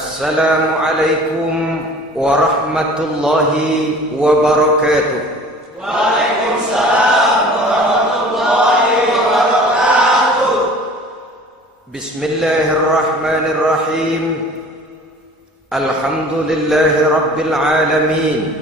Assalamualaikum warahmatullahi wabarakatuh. Waalaikumsalam warahmatullahi wabarakatuh. Bismillahirrahmanirrahim. Alhamdulillahi rabbil alamin.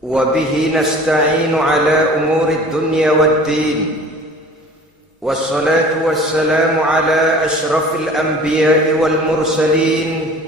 Wa bihi nasta'inu ala umurid dunya waddin. Wassalatu wassalamu ala ashrafil anbiya'i wal mursalin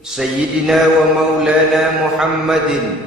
Sayyidina wa maulana Muhammadin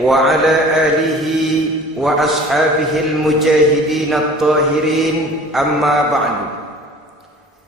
wa ala alihi wa ashabihil mujahidin at-tahirin, amma ba'du.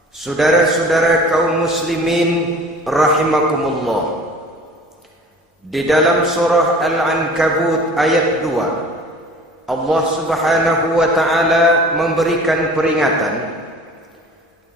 Saudara-saudara kaum muslimin rahimakumullah, di dalam surah Al-Ankabut ayat 2 Allah subhanahu wa ta'ala memberikan peringatan.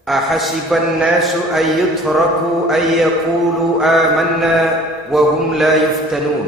Ahasiban nasu ayyutraku ayyakulu amanna wa hum la yuftanun.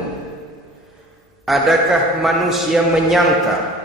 Adakah manusia menyangka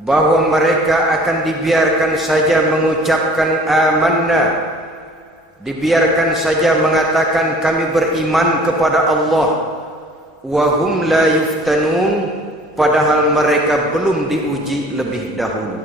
bahwa mereka akan dibiarkan saja mengucapkan amanna, dibiarkan saja mengatakan kami beriman kepada Allah, wa hum la yuftanun, padahal mereka belum diuji lebih dahulu.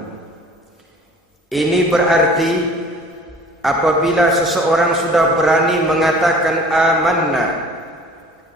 Ini berarti apabila seseorang sudah berani mengatakan amanna,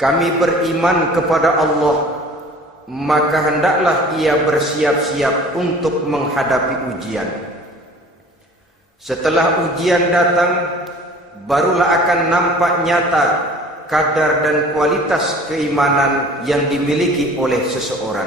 kami beriman kepada Allah, maka hendaklah ia bersiap-siap untuk menghadapi ujian. Setelah ujian datang, barulah akan nampak nyata kadar dan kualitas keimanan yang dimiliki oleh seseorang.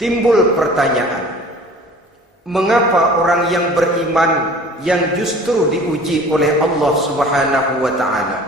Timbul pertanyaan, mengapa orang yang beriman yang justru diuji oleh Allah Subhanahu wa ta'ala?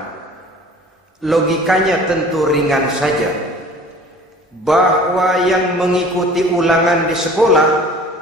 Logikanya tentu ringan saja, bahwa yang mengikuti ulangan di sekolah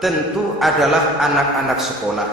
tentu adalah anak-anak sekolah.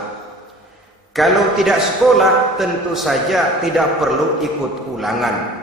Kalau tidak sekolah, tentu saja tidak perlu ikut ulangan.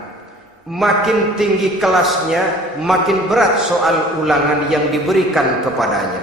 Makin tinggi kelasnya, makin berat soal ulangan yang diberikan kepadanya.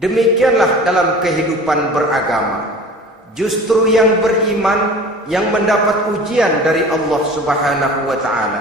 Demikianlah dalam kehidupan beragama. Justru yang beriman, yang mendapat ujian dari Allah Subhanahu wa ta'ala,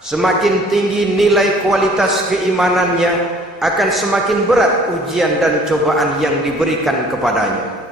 semakin tinggi nilai kualitas keimanannya, akan semakin berat ujian dan cobaan yang diberikan kepadanya.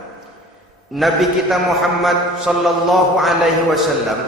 Nabi kita Muhammad sallallahu alaihi wasallam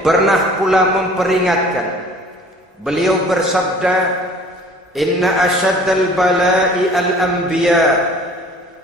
pernah pula memperingatkan. Beliau bersabda, "Inna asyaddal bala'i al-anbiya,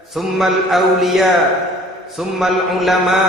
thumma al-awliya, thumma al-ulama,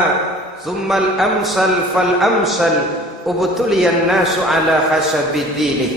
thumma al-amsal fal-amsal, ubtuliyan nasu ala hasabi dinih."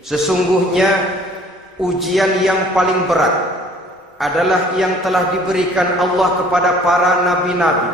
Sesungguhnya ujian yang paling berat adalah yang telah diberikan Allah kepada para nabi-nabi.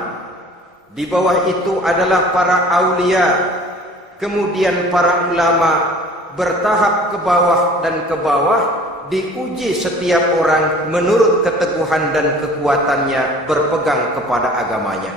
Di bawah itu adalah para aulia, kemudian para ulama, bertahap ke bawah dan ke bawah, diuji setiap orang menurut keteguhan dan kekuatannya berpegang kepada agamanya.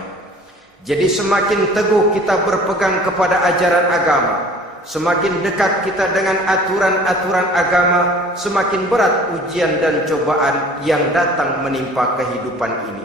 Jadi semakin teguh kita berpegang kepada ajaran agama, semakin dekat kita dengan aturan-aturan agama, semakin berat ujian dan cobaan yang datang menimpa kehidupan ini.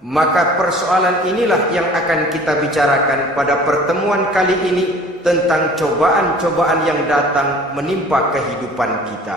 Maka persoalan inilah yang akan kita bicarakan pada pertemuan kali ini, tentang cobaan-cobaan yang datang menimpa kehidupan kita.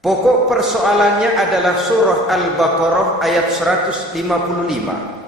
Pokok persoalannya adalah surah Al-Baqarah ayat 155.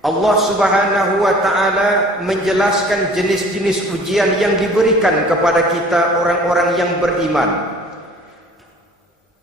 Allah Subhanahu wa ta'ala menjelaskan jenis-jenis ujian yang diberikan kepada kita orang-orang yang beriman.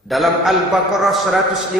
Dalam Al-Baqarah 155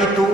itu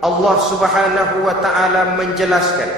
Allah Subhanahu wa ta'ala menjelaskan,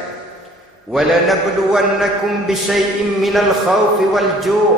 "Walanabluwannakum bisyai'im minal khawfi wal ju'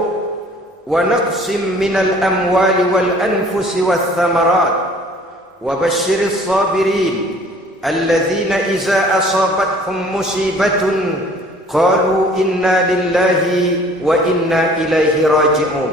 wa naqsim minal amwali wal anfusi wath thamarat wa basyiris sabirin alladzina iza asabathum musibatun qalu inna lillahi wa inna ilaihi raji'un."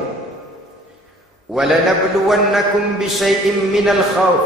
Walanabluwannakum bisyai'im minal khawf,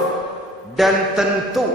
dan tentu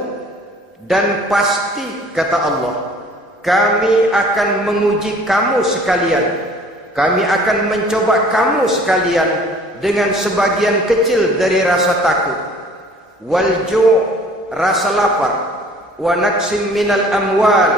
dan pasti kata Allah, kami akan menguji kamu sekalian, kami akan mencoba kamu sekalian dengan sebagian kecil dari rasa takut. Wal ju', rasa lapar, wa naqsim minal amwal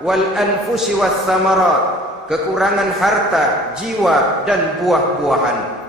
wal anfusi was thamarat, kekurangan harta, jiwa dan buah-buahan.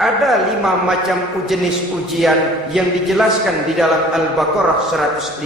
Ada 5 macam jenis ujian yang dijelaskan di dalam Al-Baqarah 155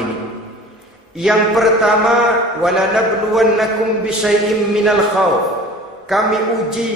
ini. Yang pertama, wala nabluwannakum bisyai'im minal khauf. Kami uji,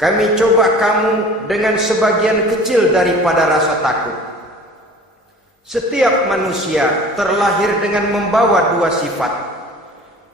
kami coba kamu dengan sebagian kecil daripada rasa takut. Setiap manusia terlahir dengan membawa 2 sifat.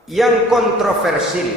Yang kontroversil,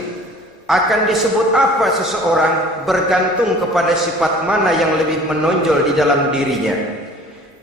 akan disebut apa seseorang bergantung kepada sifat mana yang lebih menonjol di dalam dirinya.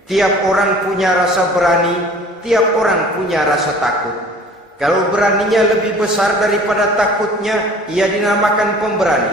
Tiap orang punya rasa berani, tiap orang punya rasa takut. Kalau beraninya lebih besar daripada takutnya, ia dinamakan pemberani.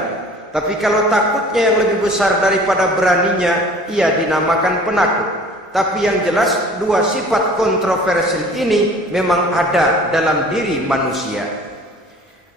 Tapi kalau takutnya yang lebih besar daripada beraninya, ia dinamakan penakut. Tapi yang jelas 2 sifat kontroversial ini memang ada dalam diri manusia.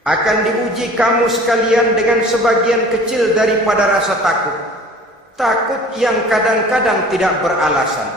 Akan diuji kamu sekalian dengan sebagian kecil daripada rasa takut. Takut yang kadang-kadang tidak beralasan.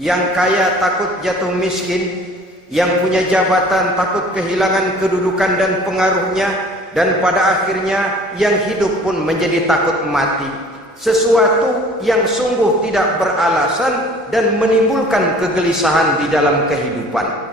Yang kaya takut jatuh miskin, yang punya jabatan takut kehilangan kedudukan dan pengaruhnya, dan pada akhirnya yang hidup pun menjadi takut mati. Sesuatu yang sungguh tidak beralasan dan menimbulkan kegelisahan di dalam kehidupan.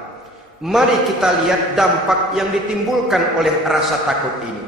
Mari kita lihat dampak yang ditimbulkan oleh rasa takut ini.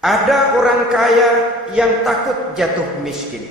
Ada orang kaya yang takut jatuh miskin.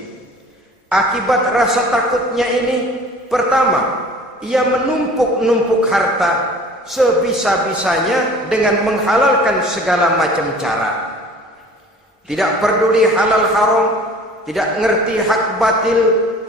Akibat rasa takutnya ini, pertama, ia menumpuk-numpuk harta sebisa-bisanya dengan menghalalkan segala macam cara. Tidak peduli halal haram, tidak ngerti hak batil,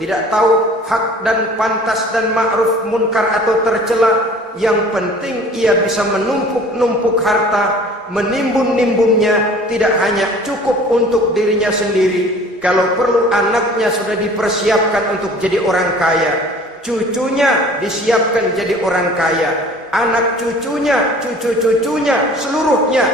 tidak tahu hak dan pantas dan ma'ruf munkar atau tercela. Yang penting ia bisa menumpuk-numpuk harta, menimbun-nimbunnya, tidak hanya cukup untuk dirinya sendiri. Kalau perlu anaknya sudah dipersiapkan untuk jadi orang kaya, cucunya disiapkan jadi orang kaya, anak cucunya, cucu-cucunya, seluruhnya.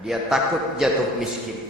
Dia takut jatuh miskin.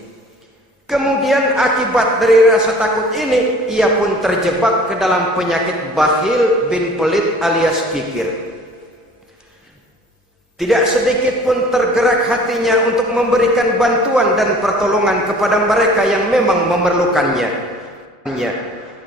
Kemudian akibat dari rasa takut ini, ia pun terjebak ke dalam penyakit bakhil bin pelit alias kikir. Tidak sedikit pun tergerak hatinya untuk memberikan bantuan dan pertolongan kepada mereka yang memang memerlukannya.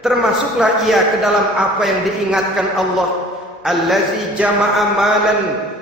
Termasuklah ia ke dalam apa yang diingatkan Allah, allazi jama'a malan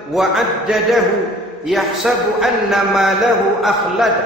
wa addadahu yahsabu anna malahu akhlad.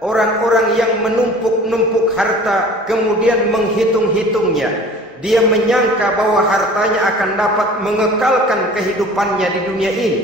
Orang-orang yang menumpuk-numpuk harta kemudian menghitung-hitungnya. Dia menyangka bahwa hartanya akan dapat mengekalkan kehidupannya di dunia ini.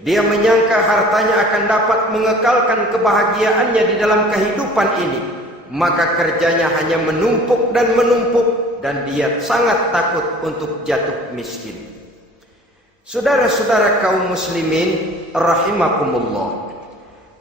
Dia menyangka hartanya akan dapat mengekalkan kebahagiaannya di dalam kehidupan ini. Maka kerjanya hanya menumpuk dan dia sangat takut untuk jatuh miskin. Saudara-saudara kaum muslimin rahimakumullah.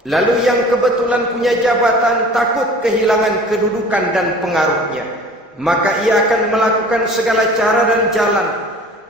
Lalu yang kebetulan punya jabatan takut kehilangan kedudukan dan pengaruhnya. Maka ia akan melakukan segala cara dan jalan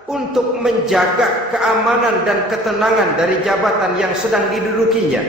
untuk menjaga keamanan dan ketenangan dari jabatan yang sedang didudukinya.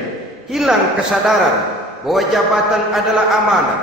Hilang kesadaran bahwa jabatan adalah amanah.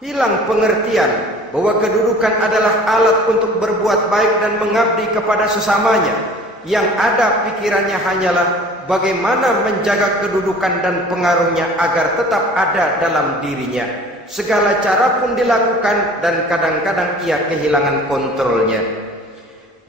Hilang pengertian bahwa kedudukan adalah alat untuk berbuat baik dan mengabdi kepada sesamanya. Yang ada pikirannya hanyalah bagaimana menjaga kedudukan dan pengaruhnya agar tetap ada dalam dirinya. Segala cara pun dilakukan dan kadang-kadang ia kehilangan kontrolnya.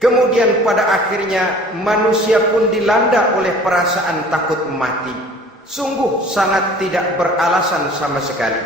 Kemudian pada akhirnya manusia pun dilanda oleh perasaan takut mati. Sungguh sangat tidak beralasan sama sekali.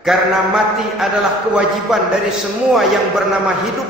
Karena mati adalah kewajiban dari semua yang bernama hidup.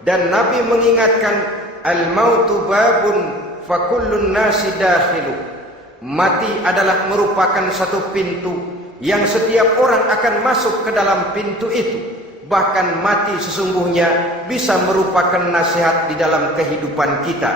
Dan Nabi mengingatkan, al-mautu babun fakullun nasi dakhilu. Mati adalah merupakan satu pintu yang setiap orang akan masuk ke dalam pintu itu. Bahkan mati sesungguhnya bisa merupakan nasihat di dalam kehidupan kita.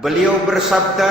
Beliau bersabda,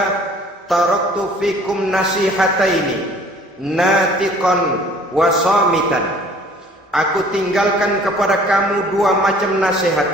taraktu fikum nasihataini, natiqan wa samitan. Aku tinggalkan kepada kamu 2 macam nasihat.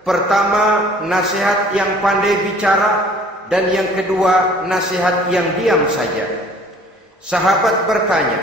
Pertama, nasihat yang pandai bicara, dan yang kedua, nasihat yang diam saja. Sahabat bertanya,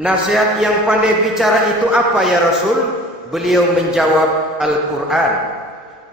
nasihat yang pandai bicara itu apa ya Rasul? Beliau menjawab, Al-Quran.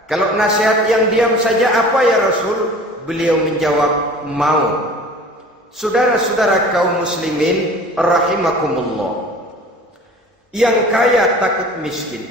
Kalau nasihat yang diam saja apa ya Rasul? Beliau menjawab, mau. Saudara-saudara kaum muslimin rahimakumullah, yang kaya takut miskin,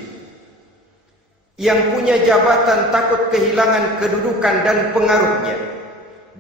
yang punya jabatan takut kehilangan kedudukan dan pengaruhnya,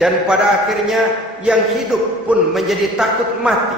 dan pada akhirnya yang hidup pun menjadi takut mati.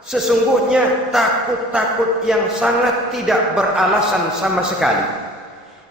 Sesungguhnya takut-takut yang sangat tidak beralasan sama sekali.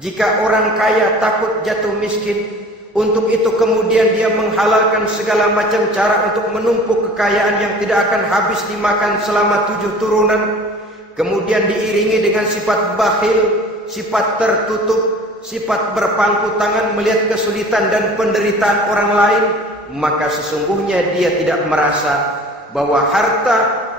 Jika orang kaya takut jatuh miskin, untuk itu kemudian dia menghalalkan segala macam cara untuk menumpuk kekayaan yang tidak akan habis dimakan selama 7 turunan, kemudian diiringi dengan sifat bakhil, sifat tertutup, sifat berpangku tangan melihat kesulitan dan penderitaan orang lain, maka sesungguhnya dia tidak merasa bahwa harta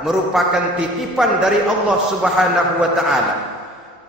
merupakan titipan dari Allah Subhanahu wa taala,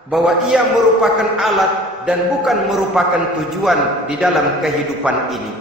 bahwa ia merupakan alat dan bukan merupakan tujuan di dalam kehidupan ini.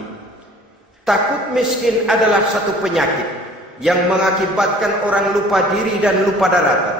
Takut miskin adalah satu penyakit yang mengakibatkan orang lupa diri dan lupa daratan.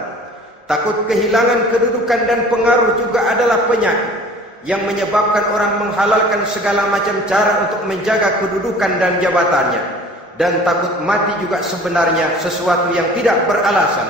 Takut kehilangan kedudukan dan pengaruh juga adalah penyakit yang menyebabkan orang menghalalkan segala macam cara untuk menjaga kedudukan dan jabatannya. Dan takut mati juga sebenarnya sesuatu yang tidak beralasan,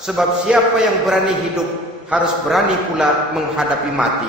sebab siapa yang berani hidup harus berani pula menghadapi mati.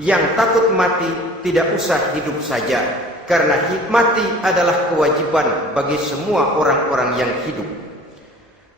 Yang takut mati tidak usah hidup saja, karena mati adalah kewajiban bagi semua orang-orang yang hidup.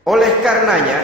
Oleh karenanya,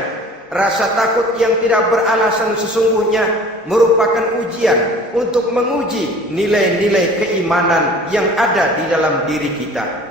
rasa takut yang tidak beralasan sesungguhnya merupakan ujian untuk menguji nilai-nilai keimanan yang ada di dalam diri kita.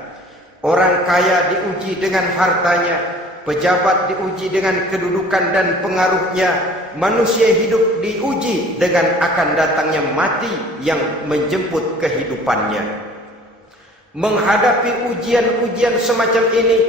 Orang kaya diuji dengan hartanya, pejabat diuji dengan kedudukan dan pengaruhnya, manusia hidup diuji dengan akan datangnya mati yang menjemput kehidupannya. Menghadapi ujian-ujian semacam ini,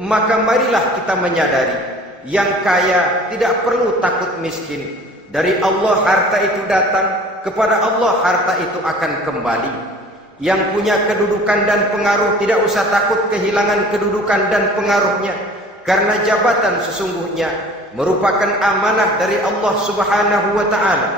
maka marilah kita menyadari, yang kaya tidak perlu takut miskin. Dari Allah harta itu datang, kepada Allah harta itu akan kembali. Yang punya kedudukan dan pengaruh tidak usah takut kehilangan kedudukan dan pengaruhnya, karena jabatan sesungguhnya merupakan amanah dari Allah Subhanahu wa taala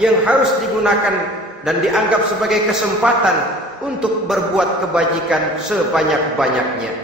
yang harus digunakan dan dianggap sebagai kesempatan untuk berbuat kebajikan sebanyak-banyaknya.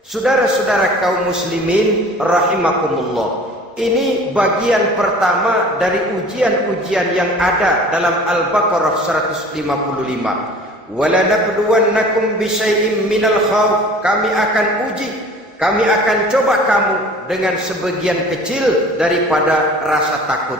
Saudara-saudara kaum muslimin rahimakumullah, ini bagian pertama dari ujian-ujian yang ada dalam Al-Baqarah 155. Walanabluwannakum bisyai'im minal khauf, kami akan uji, kami akan coba kamu dengan sebagian kecil daripada rasa takut.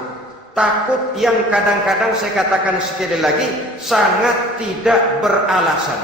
Takut yang kadang-kadang saya katakan sekali lagi sangat tidak beralasan.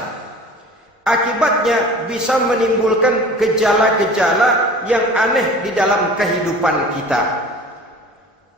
Akibatnya bisa menimbulkan gejala-gejala yang aneh di dalam kehidupan kita.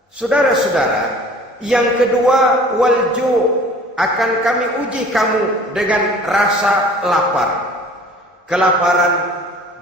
Saudara-saudara, yang kedua, walju, akan kami uji kamu dengan rasa lapar. Kelaparan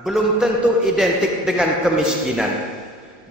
belum tentu identik dengan kemiskinan.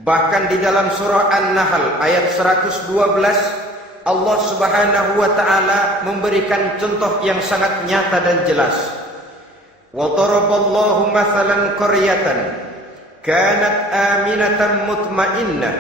Bahkan di dalam surah An-Nahl ayat 112, Allah Subhanahu wa taala memberikan contoh yang sangat nyata dan jelas. Wa daraballahu mathalan qaryatan kanat aminatan mutmainnah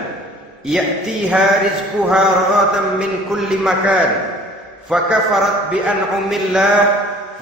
ya'tiha rizquha ragadan min kulli makan fakafarat bi an'amillah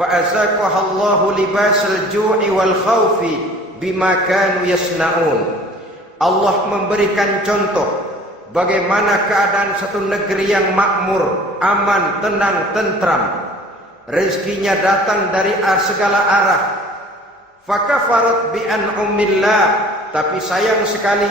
fa'azaqaha Allahu libasal ju'i wal khaufi bima kanu yasnaun. Allah memberikan contoh bagaimana keadaan satu negeri yang makmur, aman, tenang, tentram. Rezekinya datang dari segala arah. Fakafarat bi an'amillah, tapi sayang sekali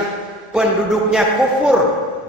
penduduknya kufur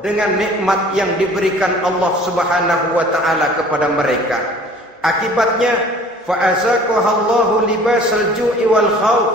dengan nikmat yang diberikan Allah Subhanahu wa taala kepada mereka. Akibatnya fa'azaqaha Allahu libasal ju'i wal khauf,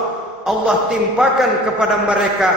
Allah timpakan kepada mereka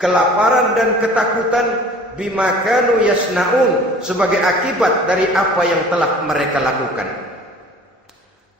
kelaparan dan ketakutan bima kanu yasnaun, sebagai akibat dari apa yang telah mereka lakukan.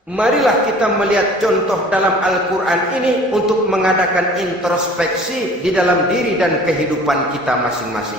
Marilah kita melihat contoh dalam Al-Quran ini untuk mengadakan introspeksi di dalam diri dan kehidupan kita masing-masing.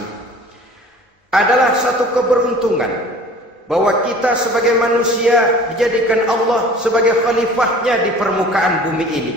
Adalah satu keberuntungan bahwa kita sebagai manusia dijadikan Allah sebagai khalifahnya di permukaan bumi ini,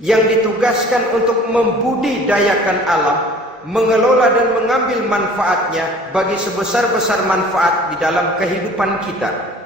yang ditugaskan untuk membudidayakan alam, mengelola dan mengambil manfaatnya bagi sebesar-besar manfaat di dalam kehidupan kita.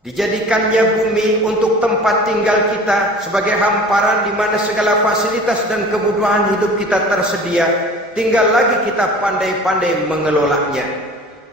Dijadikannya bumi untuk tempat tinggal kita sebagai hamparan di mana segala fasilitas dan kebutuhan hidup kita tersedia, tinggal lagi kita pandai-pandai mengelolanya.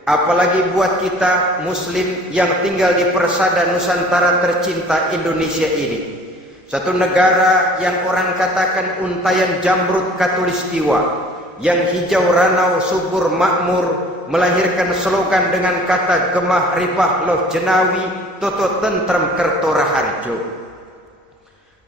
Apalagi buat kita muslim yang tinggal di persada Nusantara tercinta Indonesia ini. Satu negara yang orang katakan untayan jamrut katulistiwa, yang hijau ranau subur makmur, melahirkan slogan dengan kata gemah ripah loh jenawi toto tentrem kerto raharjo.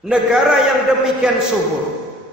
Negara yang demikian subur,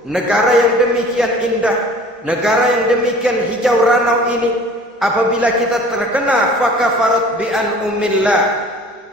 negara yang demikian indah, negara yang demikian hijau ranau ini, apabila kita terkena fakafarat bi an umillah,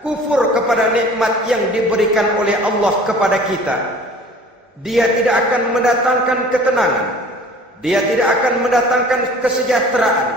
kufur kepada nikmat yang diberikan oleh Allah kepada kita, dia tidak akan mendatangkan ketenangan, dia tidak akan mendatangkan kesejahteraan,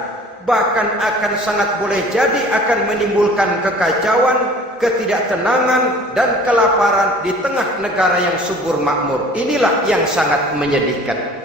bahkan akan sangat boleh jadi akan menimbulkan kekacauan, ketidaktenangan dan kelaparan di tengah negara yang subur makmur. Inilah yang sangat menyedihkan.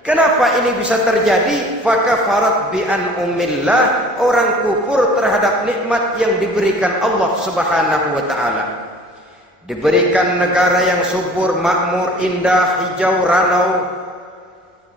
Kenapa ini bisa terjadi? Fakafarat bi an umillah, orang kufur terhadap nikmat yang diberikan Allah Subhanahu wa taala. Diberikan negara yang subur, makmur, indah, hijau ranau,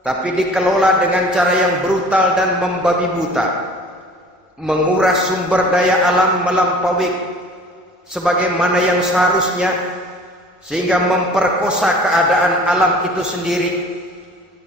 tapi dikelola dengan cara yang brutal dan membabi buta. Menguras sumber daya alam melampaui sebagaimana yang seharusnya, sehingga memperkosa keadaan alam itu sendiri.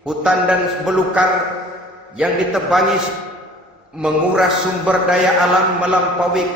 Hutan dan belukar yang ditebangi menguras sumber daya alam melampaui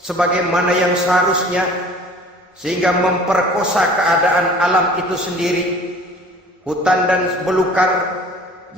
sebagaimana yang seharusnya, sehingga memperkosa keadaan alam itu sendiri. Hutan dan belukar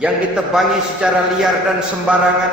yang ditebangi secara liar dan sembarangan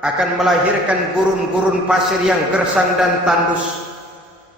akan melahirkan gurun-gurun pasir yang gersang dan tandus,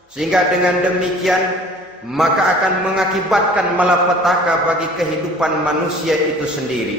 sehingga dengan demikian maka akan mengakibatkan malapetaka bagi kehidupan manusia itu sendiri.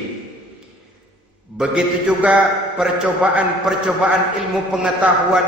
Begitu juga percobaan-percobaan ilmu pengetahuan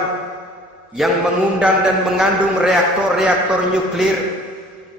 yang mengundang dan mengandung reaktor-reaktor nuklir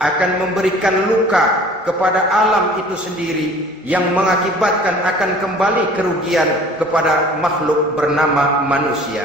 akan memberikan luka kepada alam itu sendiri, yang mengakibatkan akan kembali kerugian kepada makhluk bernama manusia.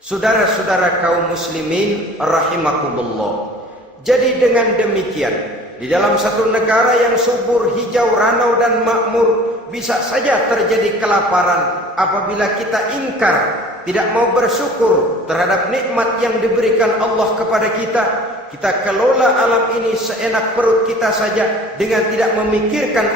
Saudara-saudara kaum muslimin rahimakumullah. Jadi dengan demikian, di dalam satu negara yang subur, hijau, ranau dan makmur, bisa saja terjadi kelaparan apabila kita ingkar, tidak mau bersyukur terhadap nikmat yang diberikan Allah kepada kita. Kita kelola alam ini seenak perut kita saja dengan tidak memikirkan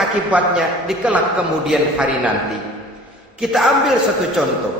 akibatnya di kelak kemudian hari nanti. Kita ambil satu contoh.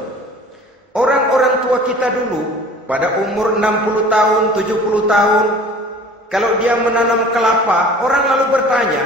Orang-orang tua kita dulu pada umur 60 tahun, 70 tahun, kalau dia menanam kelapa, orang lalu bertanya,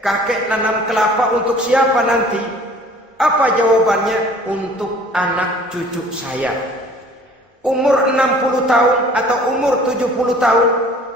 kakek nanam kelapa untuk siapa nanti? Apa jawabannya? Untuk anak cucu saya. Umur 60 tahun atau umur 70 tahun,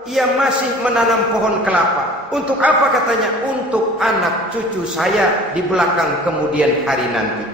ia masih menanam pohon kelapa. Untuk apa katanya? Untuk anak cucu saya di belakang kemudian hari nanti.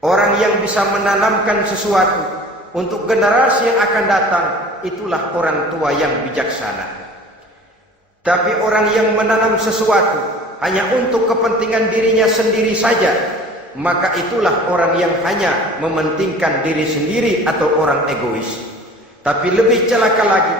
Orang yang bisa menanamkan sesuatu untuk generasi yang akan datang, itulah orang tua yang bijaksana. Tapi orang yang menanam sesuatu hanya untuk kepentingan dirinya sendiri saja, maka itulah orang yang hanya mementingkan diri sendiri atau orang egois. Tapi lebih celaka lagi,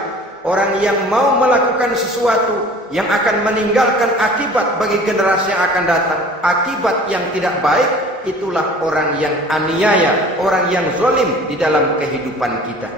orang yang mau melakukan sesuatu yang akan meninggalkan akibat bagi generasi yang akan datang, akibat yang tidak baik, itulah orang yang aniaya, orang yang zalim di dalam kehidupan kita.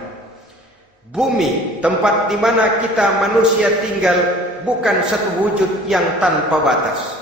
Bumi, tempat di mana kita manusia tinggal, bukan satu wujud yang tanpa batas.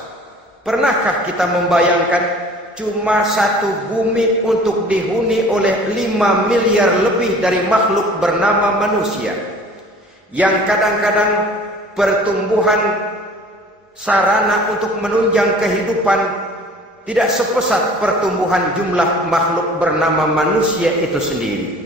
Pernahkah kita membayangkan cuma satu bumi untuk dihuni oleh 5 miliar lebih dari makhluk bernama manusia, yang kadang-kadang pertumbuhan sarana untuk menunjang kehidupan tidak sepesat pertumbuhan jumlah makhluk bernama manusia itu sendiri.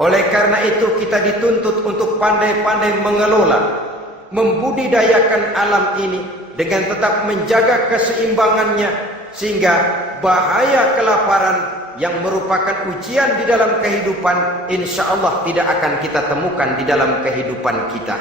Oleh karena itu kita dituntut untuk pandai-pandai mengelola, membudidayakan alam ini dengan tetap menjaga keseimbangannya, sehingga bahaya kelaparan yang merupakan ujian di dalam kehidupan, insya Allah tidak akan kita temukan di dalam kehidupan kita.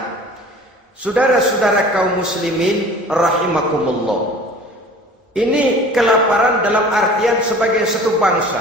Saudara-saudara kaum muslimin rahimakumullah, ini kelaparan dalam artian sebagai satu bangsa.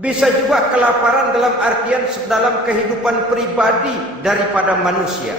Bisa juga kelaparan dalam artian dalam kehidupan pribadi daripada manusia.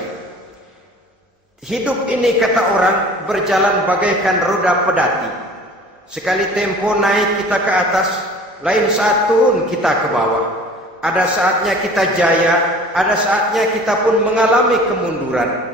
Hidup ini kata orang berjalan bagaikan roda pedati. Sekali tempo naik kita ke atas, lain saat turun kita ke bawah. Ada saatnya kita jaya, ada saatnya kita pun mengalami kemunduran.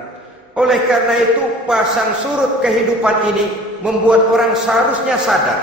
Oleh karena itu pasang surut kehidupan ini membuat orang seharusnya sadar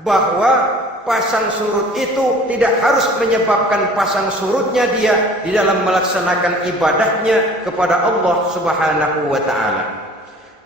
bahwa pasang surut itu tidak harus menyebabkan pasang surutnya dia di dalam melaksanakan ibadahnya kepada Allah Subhanahu wa ta'ala.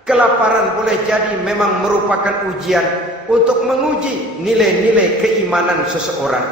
Kelaparan boleh jadi memang merupakan ujian untuk menguji nilai-nilai keimanan seseorang.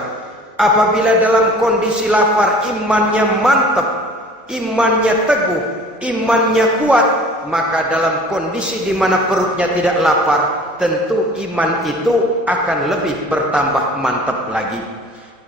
Apabila dalam kondisi lapar imannya mantap, imannya teguh, imannya kuat, maka dalam kondisi di mana perutnya tidak lapar, tentu iman itu akan lebih bertambah mantap lagi.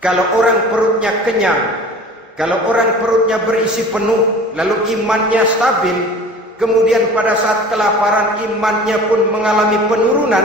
Kalau orang perutnya kenyang, kalau orang perutnya berisi penuh, lalu imannya stabil, kemudian pada saat kelaparan imannya pun mengalami penurunan,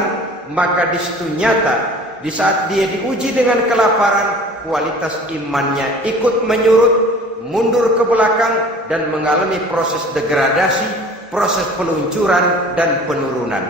maka di situ nyata, di saat dia diuji dengan kelaparan, kualitas imannya ikut menyurut, mundur ke belakang, dan mengalami proses degradasi, proses peluncuran dan penurunan.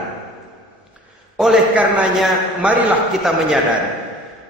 Oleh karenanya, marilah kita menyadari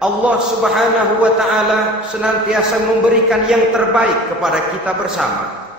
Allah Subhanahu wa ta'ala senantiasa memberikan yang terbaik kepada kita bersama.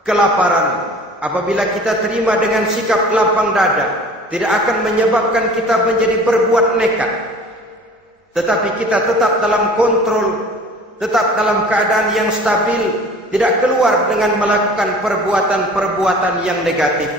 Kelaparan, apabila kita terima dengan sikap lapang dada, tidak akan menyebabkan kita menjadi berbuat nekat. Tetapi kita tetap dalam kontrol, tetap dalam keadaan yang stabil, tidak keluar dengan melakukan perbuatan-perbuatan yang negatif.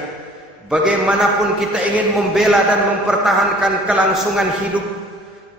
Bagaimanapun kita ingin membela dan mempertahankan kelangsungan hidup,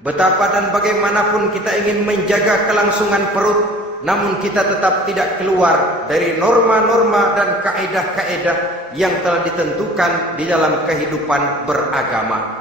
betapa dan bagaimanapun kita ingin menjaga kelangsungan perut, namun kita tetap tidak keluar dari norma-norma dan kaedah-kaedah yang telah ditentukan di dalam kehidupan beragama.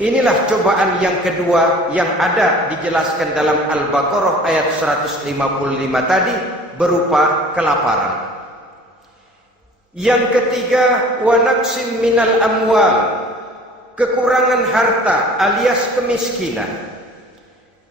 Inilah cobaan yang kedua yang ada dijelaskan dalam Al-Baqarah ayat 155 tadi, berupa kelaparan. Yang ketiga, wa naqsim minal amwal, kekurangan harta alias kemiskinan.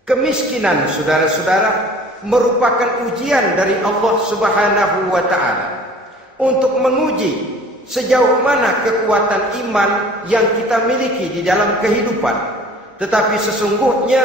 Kemiskinan, saudara-saudara, merupakan ujian dari Allah Subhanahu wa ta'ala untuk menguji sejauh mana kekuatan iman yang kita miliki di dalam kehidupan. Tetapi sesungguhnya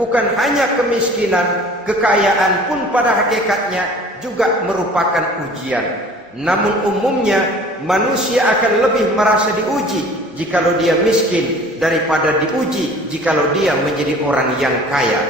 bukan hanya kemiskinan, kekayaan pun pada hakikatnya juga merupakan ujian. Namun umumnya manusia akan lebih merasa diuji jikalau dia miskin daripada diuji jikalau dia menjadi orang yang kaya.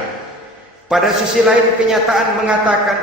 Pada sisi lain kenyataan mengatakan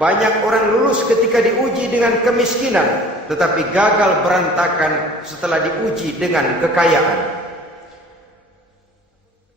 banyak orang lulus ketika diuji dengan kemiskinan, tetapi gagal berantakan setelah diuji dengan kekayaan.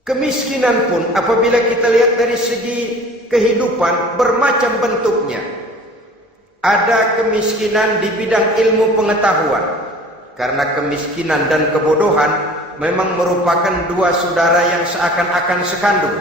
Kemiskinan pun apabila kita lihat dari segi kehidupan bermacam bentuknya. Ada kemiskinan di bidang ilmu pengetahuan, karena kemiskinan dan kebodohan memang merupakan dua saudara yang seakan-akan sekandung.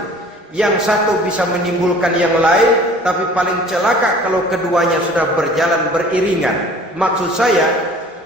Yang satu bisa menimbulkan yang lain, tapi paling celaka kalau keduanya sudah berjalan beriringan. Maksud saya,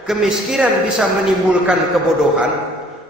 kemiskinan bisa menimbulkan kebodohan,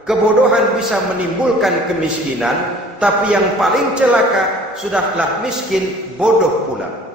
kebodohan bisa menimbulkan kemiskinan, tapi yang paling celaka sudahlah miskin, bodoh pula.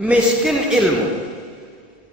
Miskin ilmu.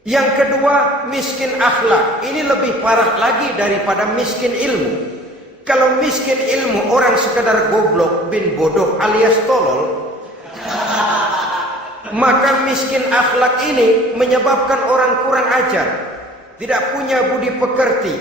Yang kedua, miskin akhlak. Ini lebih parah lagi daripada miskin ilmu. Kalau miskin ilmu orang sekadar goblok bin bodoh alias tolol, maka miskin akhlak ini menyebabkan orang kurang ajar, tidak punya budi pekerti.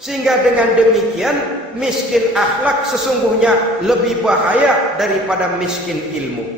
Sehingga dengan demikian miskin akhlak sesungguhnya lebih bahaya daripada miskin ilmu.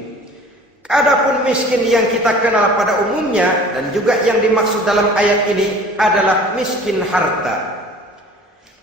Adapun miskin yang kita kenal pada umumnya dan juga yang dimaksud dalam ayat ini adalah miskin harta.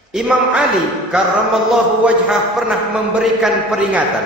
Imam Ali karramallahu wajhah pernah memberikan peringatan,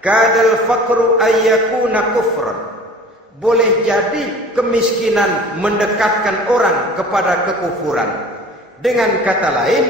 kadal faqru ayyakuna kufran. Boleh jadi kemiskinan mendekatkan orang kepada kekufuran. Dengan kata lain,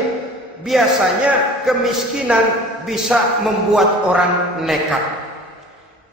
biasanya kemiskinan bisa membuat orang nekat.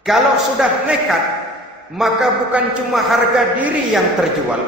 Kalau sudah nekat, maka bukan cuma harga diri yang terjual,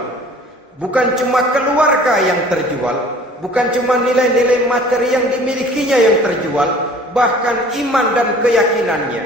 bukan cuma keluarga yang terjual, bukan cuma nilai-nilai materi yang dimilikinya yang terjual, bahkan iman dan keyakinannya,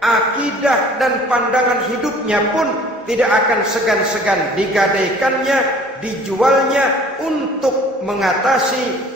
akidah dan pandangan hidupnya pun tidak akan segan-segan digadaikannya, dijualnya untuk mengatasi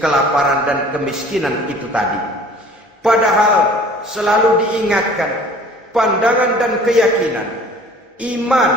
kelaparan dan kemiskinan itu tadi. Padahal selalu diingatkan, pandangan dan keyakinan, iman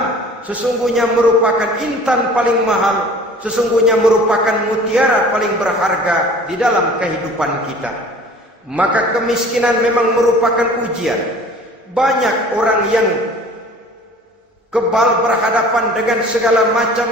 sesungguhnya merupakan intan paling mahal, sesungguhnya merupakan mutiara paling berharga di dalam kehidupan kita. Maka kemiskinan memang merupakan ujian. Banyak orang yang kebal berhadapan dengan segala macam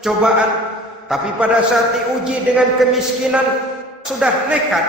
cobaan, tapi pada saat diuji dengan kemiskinan sudah nekat,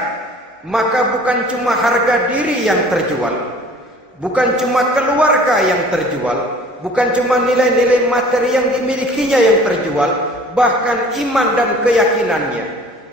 maka bukan cuma harga diri yang terjual, bukan cuma keluarga yang terjual, bukan cuma nilai-nilai materi yang dimilikinya yang terjual, bahkan iman dan keyakinannya,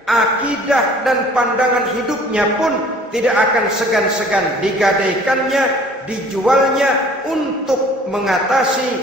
akidah dan pandangan hidupnya pun tidak akan segan-segan digadaikannya, dijualnya untuk mengatasi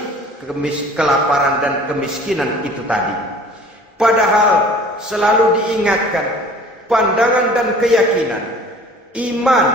kelaparan dan kemiskinan itu tadi. Padahal selalu diingatkan, pandangan dan keyakinan, iman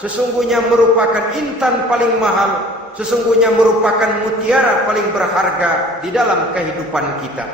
sesungguhnya merupakan intan paling mahal, sesungguhnya merupakan mutiara paling berharga di dalam kehidupan kita.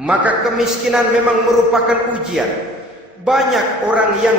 Maka kemiskinan memang merupakan ujian. Banyak orang yang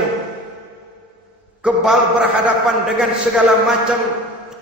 kebal berhadapan dengan segala macam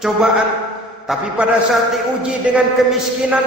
cobaan, tapi pada saat diuji dengan kemiskinan,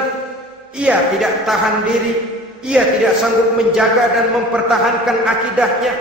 ia tidak tahan diri, ia tidak sanggup menjaga dan mempertahankan akidahnya,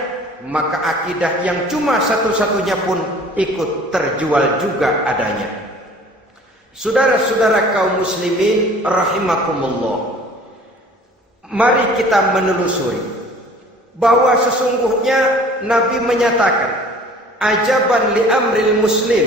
maka akidah yang cuma satu-satunya pun ikut terjual juga adanya. Saudara-saudara kaum muslimin rahimakumullah, mari kita menelusuri bahwa sesungguhnya Nabi menyatakan, ajaban li amril muslim,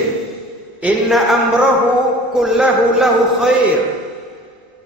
inna amrahu kullahu lahu khair.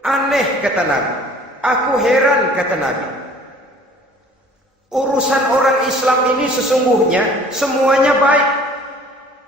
Aneh kata Nabi, aku heran kata Nabi, urusan orang Islam ini sesungguhnya semuanya baik.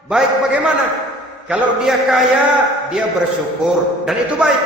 Baik bagaimana? Kalau dia kaya, dia bersyukur, dan itu baik.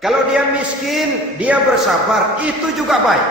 Kalau dia miskin, dia bersabar, itu juga baik.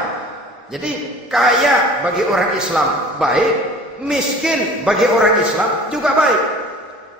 Jadi kaya bagi orang Islam baik, miskin bagi orang Islam juga baik.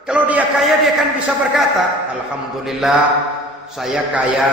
Kalau dia kaya, dia kan bisa berkata, alhamdulillah saya kaya,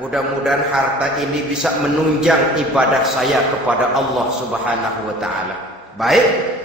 mudah-mudahan harta ini bisa menunjang ibadah saya kepada Allah Subhanahu wa taala. Baik.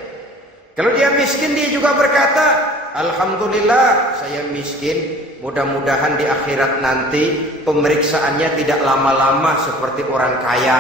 Kalau dia miskin, dia juga berkata, alhamdulillah saya miskin, mudah-mudahan di akhirat nanti pemeriksaannya tidak lama-lama seperti orang kaya.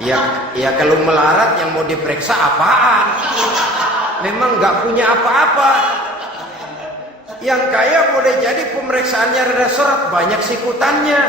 Ya kalau melarat yang mau diperiksa apaan? Memang nggak punya apa-apa. Yang kaya boleh jadi pemeriksaannya rada seret, banyak sikutannya.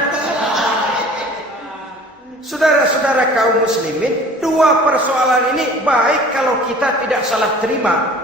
Saudara-saudara kaum muslimin, dua persoalan ini baik kalau kita tidak salah terima.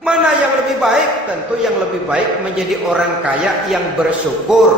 Mana yang lebih baik? Tentu yang lebih baik menjadi orang kaya yang bersyukur.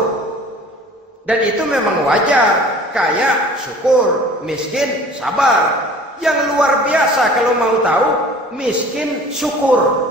Dan itu memang wajar. Kaya syukur, miskin sabar. Yang luar biasa kalau mau tahu, miskin syukur.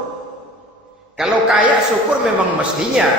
Kalau kaya syukur memang mestinya.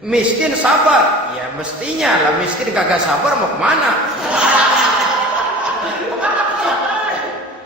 Miskin sabar, ya mestinya lah. Miskin kagak sabar mau kemana?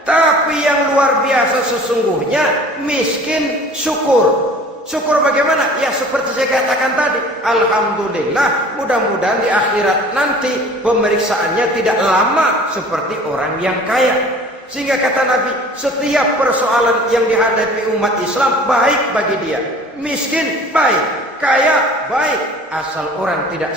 Tapi yang luar biasa sesungguhnya miskin syukur. Syukur bagaimana? Ya seperti saya katakan tadi, alhamdulillah, mudah-mudahan di akhirat nanti pemeriksaannya tidak lama seperti orang yang kaya. Sehingga kata Nabi, setiap persoalan yang dihadapi umat Islam baik bagi dia. Miskin baik, kaya baik, asal orang tidak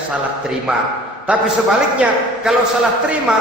salah terima. Tapi sebaliknya, kalau salah terima,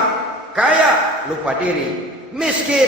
kaya lupa diri, miskin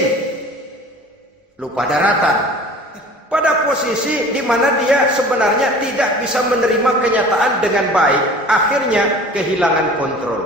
lupa daratan. Pada posisi di mana dia sebenarnya tidak bisa menerima kenyataan dengan baik, akhirnya kehilangan kontrol.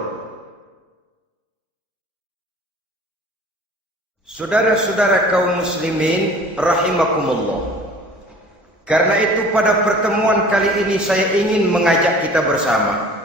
Saudara-saudara kaum muslimin rahimakumullah. Karena itu pada pertemuan kali ini saya ingin mengajak kita bersama.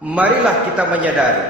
Marilah kita menyadari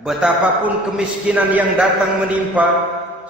betapapun kemiskinan yang datang menimpa,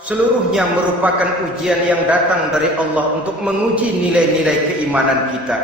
seluruhnya merupakan ujian yang datang dari Allah untuk menguji nilai-nilai keimanan kita.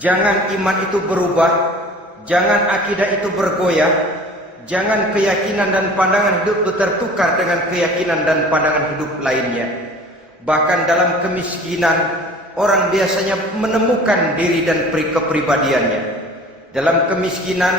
Jangan iman itu berubah, jangan akidah itu bergoyah, jangan keyakinan dan pandangan hidup itu tertukar dengan keyakinan dan pandangan hidup lainnya. Bahkan dalam kemiskinan, orang biasanya menemukan diri dan kepribadiannya. Dalam kemiskinan,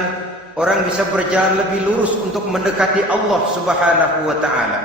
orang bisa berjalan lebih lurus untuk mendekati Allah Subhanahu wa ta'ala.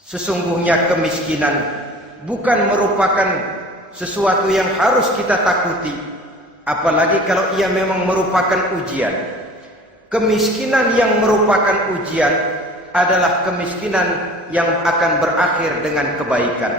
Sesungguhnya kemiskinan bukan merupakan sesuatu yang harus kita takuti, apalagi kalau ia memang merupakan ujian. Kemiskinan yang merupakan ujian adalah kemiskinan yang akan berakhir dengan kebaikan.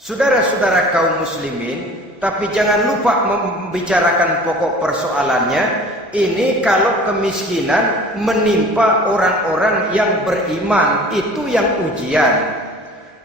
Saudara-saudara kaum muslimin, tapi jangan lupa membicarakan pokok persoalannya. Ini kalau kemiskinan menimpa orang-orang yang beriman, itu yang ujian.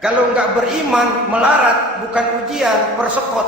Kalau enggak beriman, melarat, bukan ujian, persekot.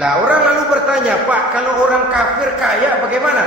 Lah orang lalu bertanya, Pak, kalau orang kafir kaya bagaimana?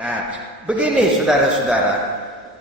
Nah, begini saudara-saudara,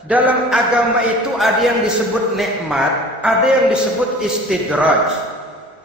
dalam agama itu ada yang disebut nikmat, ada yang disebut istidraj.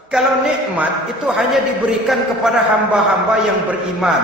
Kalau nikmat itu hanya diberikan kepada hamba-hamba yang beriman.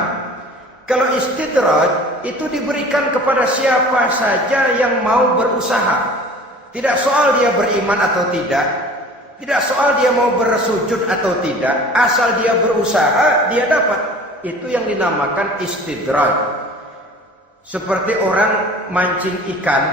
Kalau istidraj itu diberikan kepada siapa saja yang mau berusaha. Tidak soal dia beriman atau tidak, tidak soal dia mau bersujud atau tidak, asal dia berusaha dia dapat. Itu yang dinamakan istidraj. Seperti orang mancing ikan,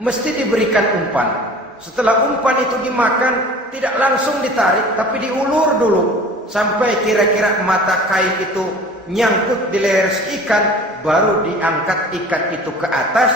mesti diberikan umpan. Setelah umpan itu dimakan, tidak langsung ditarik, tapi diulur dulu sampai kira-kira mata kain itu nyangkut di leher si ikan, baru diangkat ikan itu ke atas,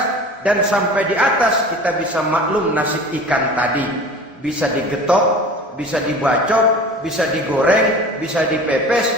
dan sampai di atas kita bisa maklum nasib ikan tadi. Bisa digetok, bisa dibacok, bisa digoreng, bisa dipepes,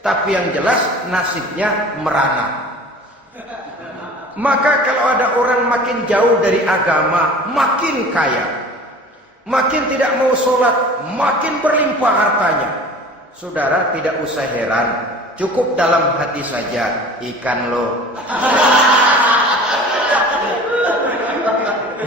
tapi yang jelas nasibnya merana. Maka kalau ada orang makin jauh dari agama, makin kaya, makin tidak mau sholat, makin berlimpah hartanya, saudara tidak usah heran, cukup dalam hati saja, ikan lo.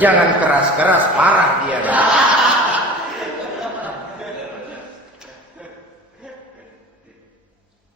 Jangan keras-keras, marah dia.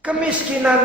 Kemiskinan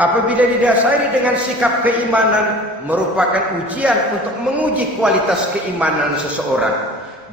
apabila didasari dengan sikap keimanan merupakan ujian untuk menguji kualitas keimanan seseorang.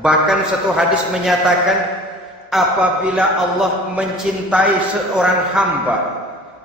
Bahkan satu hadis menyatakan, apabila Allah mencintai seorang hamba,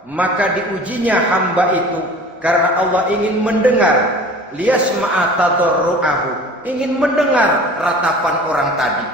maka diujinya hamba itu karena Allah ingin mendengar liyasma'a tadarru'ahu, ingin mendengar ratapan orang tadi.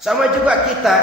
Sama juga kita,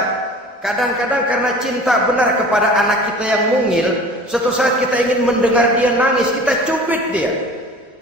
kadang-kadang karena cinta benar kepada anak kita yang mungil, suatu saat kita ingin mendengar dia nangis, kita cubit dia.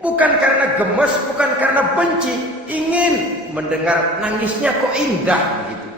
Bukan karena gemes, bukan karena benci, ingin mendengar nangisnya kok indah begitu.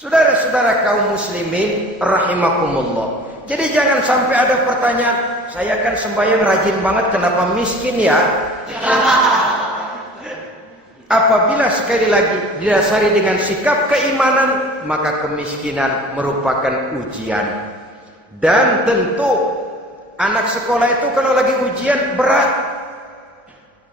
Saudara-saudara kaum muslimin rahimakumullah. Jadi jangan sampai ada pertanyaan, saya kan sembahyang rajin banget, kenapa miskin ya? Apabila sekali lagi didasari dengan sikap keimanan, maka kemiskinan merupakan ujian. Dan tentu anak sekolah itu kalau lagi ujian berat,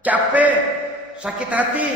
capek, sakit hati,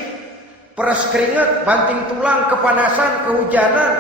peras keringat, banting tulang, kepanasan, kehujanan,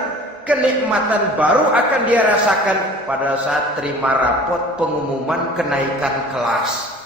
kenikmatan baru akan dia rasakan pada saat terima rapot pengumuman kenaikan kelas.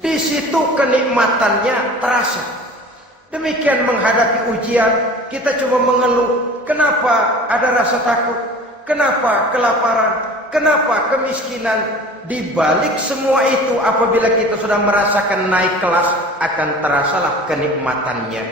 Di situ kenikmatannya terasa. Demikian menghadapi ujian, kita cuma mengeluh, kenapa ada rasa takut, kenapa kelaparan, kenapa kemiskinan. Di balik semua itu, apabila kita sudah merasakan naik kelas, akan terasalah kenikmatannya.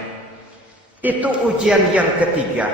Itu ujian yang ketiga.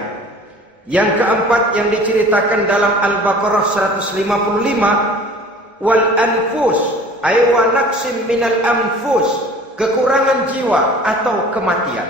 Yang keempat yang diceritakan dalam Al-Baqarah 155, wal anfus ay wa naqsim minal anfus, kekurangan jiwa atau kematian.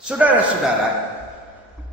Saudara-saudara,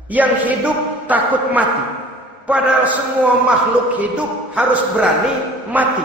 yang hidup takut mati. Padahal semua makhluk hidup harus berani mati.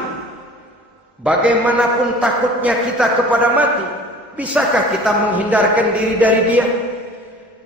Bagaimanapun takutnya kita kepada mati, bisakah kita menghindarkan diri dari dia?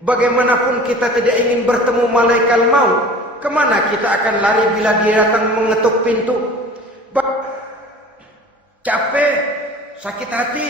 Bagaimanapun kita tidak ingin bertemu malaikat maut, kemana kita akan lari bila dia datang mengetuk pintu? Capek, sakit hati,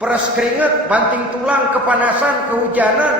peras keringat, banting tulang, kepanasan, kehujanan.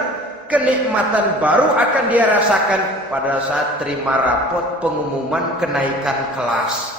Kenikmatan baru akan dia rasakan pada saat terima rapot pengumuman kenaikan kelas.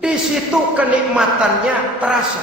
Di situ kenikmatannya terasa.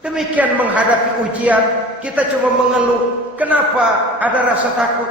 Demikian menghadapi ujian, kita cuma mengeluh. Kenapa ada rasa takut?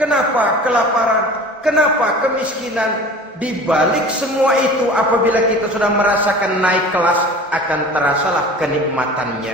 Kenapa kelaparan? Kenapa kemiskinan? Di balik semua itu, apabila kita sudah merasakan naik kelas, akan terasalah kenikmatannya.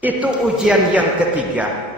Itu ujian yang ketiga.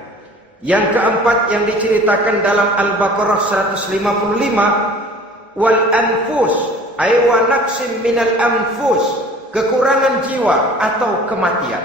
Yang keempat yang diceritakan dalam Al-Baqarah 155, wal anfus ay wa naqsim minal anfus, kekurangan jiwa atau kematian.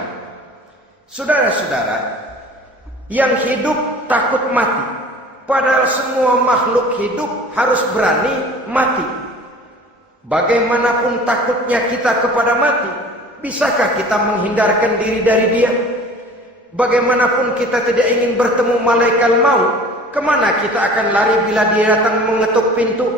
Saudara-saudara, yang hidup takut mati, padahal semua makhluk hidup harus berani mati. Bagaimanapun takutnya kita kepada mati, bisakah kita menghindarkan diri dari dia? Bagaimanapun kita tidak ingin bertemu malaikat maut, kemana kita akan lari bila dia datang mengetuk pintu?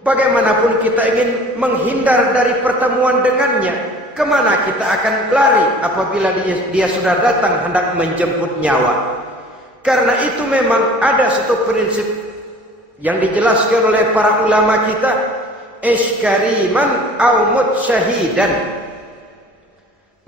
Bagaimanapun kita ingin menghindar dari pertemuan dengannya, kemana kita akan lari apabila dia sudah datang hendak menjemput nyawa? Karena itu memang ada satu prinsip yang dijelaskan oleh para ulama kita, iskariman au mut syahidan.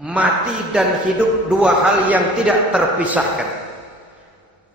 Mati dan hidup dua hal yang tidak terpisahkan.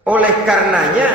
Oleh karenanya,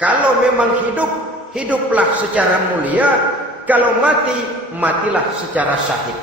kalau memang hidup, hiduplah secara mulia. Kalau mati, matilah secara syahid.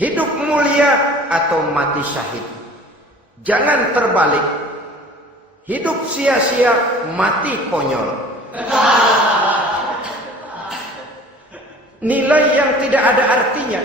Hidup mulia atau mati syahid. Jangan terbalik. Hidup sia-sia, mati konyol. Nilai yang tidak ada artinya.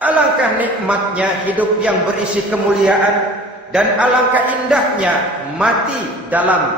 Alangkah nikmatnya hidup yang berisi kemuliaan, dan alangkah indahnya mati dalam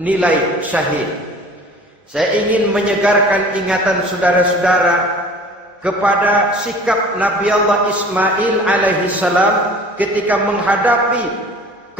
nilai syahid. Saya ingin menyegarkan ingatan saudara-saudara kepada sikap Nabi Allah Ismail alaihi salam ketika menghadapi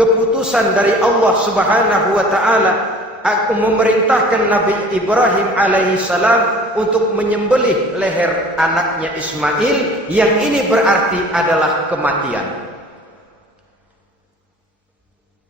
keputusan dari Allah Subhanahu wa taala. Aku memerintahkan Nabi Ibrahim alaihi salam untuk menyembelih leher anaknya Ismail, yang ini berarti adalah kematian.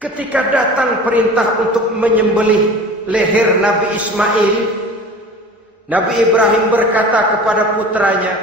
Ketika datang perintah untuk menyembelih leher Nabi Ismail, Nabi Ibrahim berkata kepada putranya,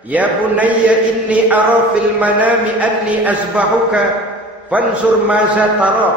"Ya bunayya inni ara fil manami anni azbahuka fanzur maza tara."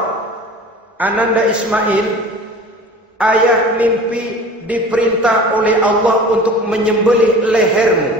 Ananda Ismail, ayah mimpi diperintah oleh Allah untuk menyembelih lehermu.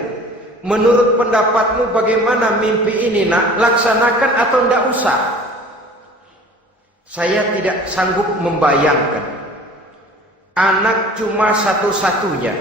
Menurut pendapatmu bagaimana mimpi ini, nak? Laksanakan atau tidak usah? Saya tidak sanggup membayangkan. Anak cuma satu-satunya.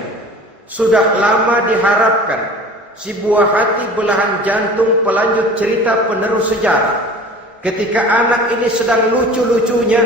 Sudah lama diharapkan. Si buah hati, belahan jantung, pelanjut cerita, penerus sejarah. Ketika anak ini sedang lucu-lucunya,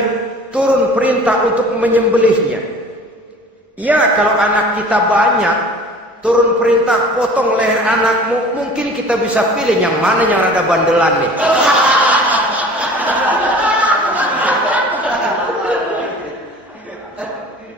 turun perintah untuk menyembelihnya. Ya, kalau anak kita banyak, turun perintah potong leher anakmu, mungkin kita bisa pilih yang mana yang rada bandelan nih.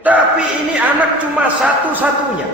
Tapi ini anak cuma satu-satunya.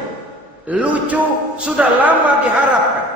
Lucu, sudah lama diharapkan.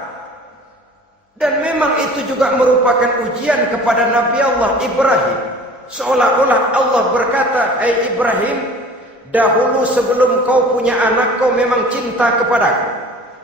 Dan memang itu juga merupakan ujian kepada Nabi Allah Ibrahim. Seolah-olah Allah berkata, "Hai Ibrahim, dahulu sebelum kau punya anak, kau memang cinta kepadaku.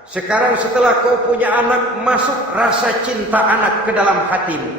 Sekarang setelah kau punya anak, masuk rasa cinta anak ke dalam hatimu.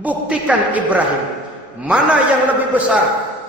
Buktikan Ibrahim, mana yang lebih besar,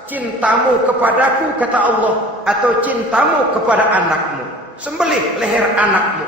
cintamu kepadaku, kata Allah, atau cintamu kepada anakmu. Sembelih leher anakmu."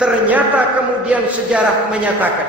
Ternyata kemudian sejarah menyatakan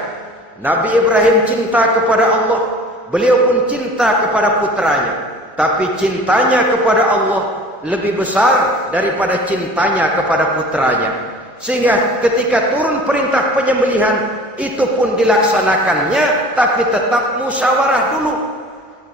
Nabi Ibrahim cinta kepada Allah, beliau pun cinta kepada putranya. Tapi cintanya kepada Allah lebih besar daripada cintanya kepada putranya. Sehingga ketika turun perintah penyembelihan, itu pun dilaksanakannya, tapi tetap musyawarah dulu.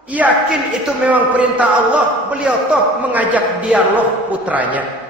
Yakin itu memang perintah Allah, beliau toh mengajak dialog putranya.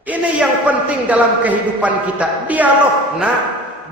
Ini yang penting dalam kehidupan kita, dialog. Nah,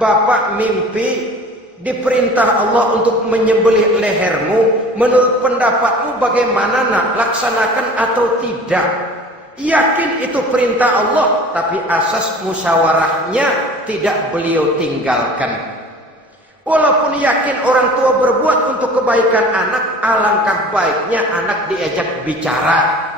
bapak mimpi diperintah Allah untuk menyembelih lehermu. Menurut pendapatmu bagaimana, nak? Laksanakan atau tidak? yakin itu perintah Allah, tapi asas musyawarahnya tidak beliau tinggalkan. Walaupun yakin orang tua berbuat untuk kebaikan anak, alangkah baiknya anak diajak bicara.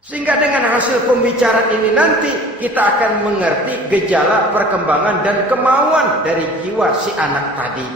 Sehingga dengan hasil pembicaraan ini nanti kita akan mengerti gejala perkembangan dan kemauan dari jiwa si anak tadi.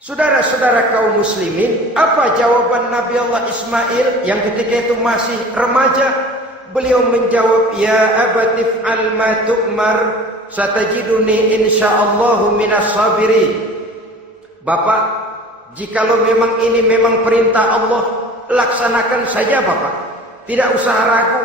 Saudara-saudara kaum muslimin, apa jawaban Nabi Allah Ismail yang ketika itu masih remaja? Beliau menjawab, ya abatif al ma tu'mar satajiduni insyaallahu minas sabirin. Bapak, jikalau memang ini memang perintah Allah, laksanakan saja Bapak. Tidak usah ragu.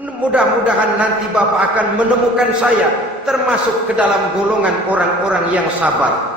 Mudah-mudahan nanti Bapak akan menemukan saya termasuk ke dalam golongan orang-orang yang sabar.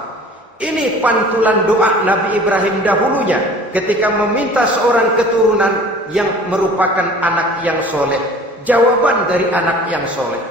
Ini pantulan doa Nabi Ibrahim dahulunya ketika meminta seorang keturunan yang merupakan anak yang soleh. Jawaban dari anak yang soleh.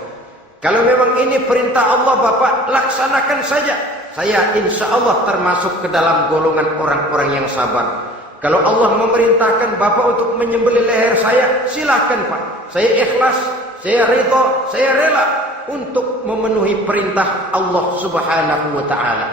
Kalau memang ini perintah Allah Bapak, laksanakan saja. Saya insya Allah termasuk ke dalam golongan orang-orang yang sabar. Kalau Allah memerintahkan Bapak untuk menyembelih leher saya, silakan Pak. Saya ikhlas, saya ridha, saya rela untuk memenuhi perintah Allah Subhanahu wa Ta'ala.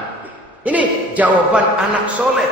Ini jawaban anak soleh.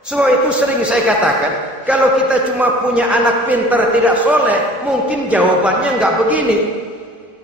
Sebab itu sering saya katakan, kalau kita cuma punya anak pintar tidak soleh, mungkin jawabannya nggak begini.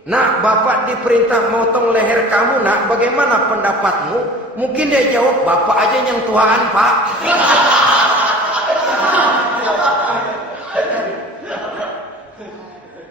Nak, Bapak diperintah motong leher kamu, nak, bagaimana pendapatmu? Mungkin dia jawab, Bapak aja yang Tuhan, Pak.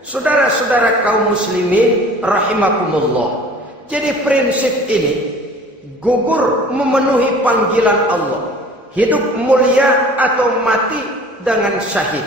Saudara-saudara kaum muslimin rahimakumullah. Jadi prinsip ini gugur memenuhi panggilan Allah. Hidup mulia atau mati dengan syahid.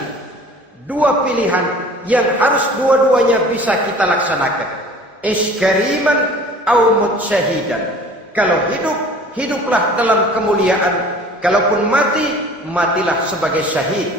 Dua pilihan yang harus dua-duanya bisa kita laksanakan. Iskariman au mutsyahidan. Kalau hidup, hiduplah dalam kemuliaan. Kalaupun mati, matilah sebagai syahid.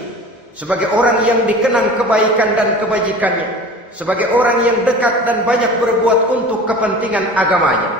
Sebagai orang yang dikenang kebaikan dan kebajikannya. Sebagai orang yang dekat dan banyak berbuat untuk kepentingan agamanya.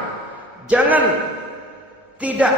Jangan tidak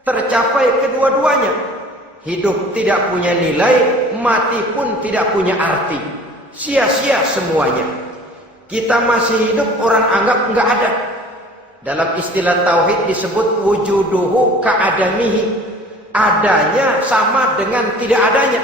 tercapai kedua-duanya. Hidup tidak punya nilai, mati pun tidak punya arti. Sia-sia semuanya. Kita masih hidup, orang anggap nggak ada. Dalam istilah tauhid disebut wujuduhu ka'adamihi. Adanya sama dengan tidak adanya.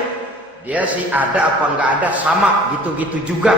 Dia sih ada apa nggak ada sama, gitu-gitu juga.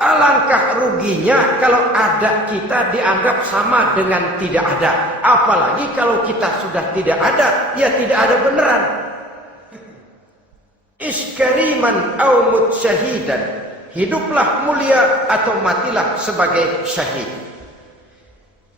Alangkah ruginya kalau ada kita dianggap sama dengan tidak ada. Apalagi kalau kita sudah tidak ada, ya tidak ada beneran. Iskariman au mutsyahidan. Hiduplah mulia atau matilah sebagai syahid.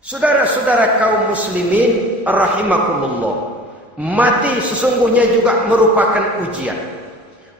Saudara-saudara kaum muslimin rahimakumullah. Mati sesungguhnya juga merupakan ujian.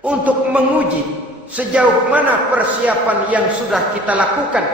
Untuk menguji sejauh mana persiapan yang sudah kita lakukan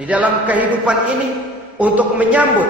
di dalam kehidupan ini untuk menyambut.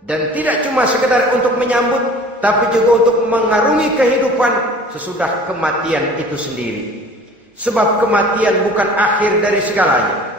Dan tidak cuma sekedar untuk menyambut, tapi juga untuk mengarungi kehidupan sesudah kematian itu sendiri. Sebab kematian bukan akhir dari segalanya.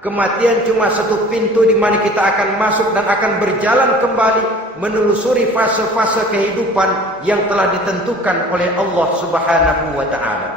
Kematian cuma satu pintu di mana kita akan masuk dan akan berjalan kembali menelusuri fase-fase kehidupan yang telah ditentukan oleh Allah Subhanahu wa Ta'ala.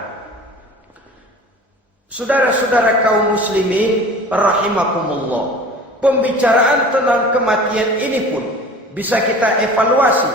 Saudara-saudara kaum muslimin rahimakumullah. Pembicaraan tentang kematian ini pun bisa kita evaluasi.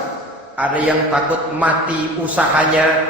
Ada yang takut mati usahanya.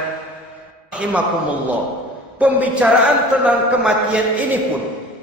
Rahimakumullah. Pembicaraan tentang kematian ini pun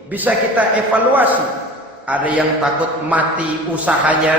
bisa kita evaluasi. Ada yang takut mati usahanya,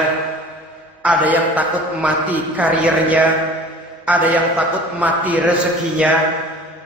ada yang takut mati karirnya, ada yang takut mati rezekinya,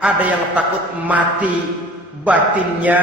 ada yang takut mati batinnya,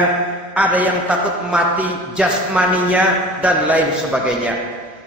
ada yang takut mati jasmaninya, dan lain sebagainya.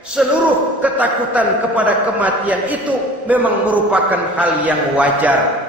Seluruh ketakutan kepada kematian itu memang merupakan hal yang wajar.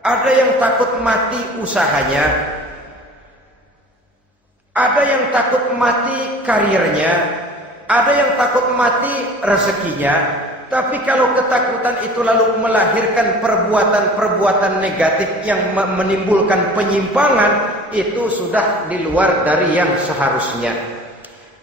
Ada yang takut mati usahanya, ada yang takut mati karirnya, ada yang takut mati rezekinya. Tapi kalau ketakutan itu lalu melahirkan perbuatan-perbuatan negatif yang menimbulkan penyimpangan, itu sudah di luar dari yang seharusnya.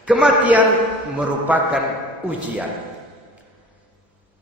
Kematian merupakan ujian.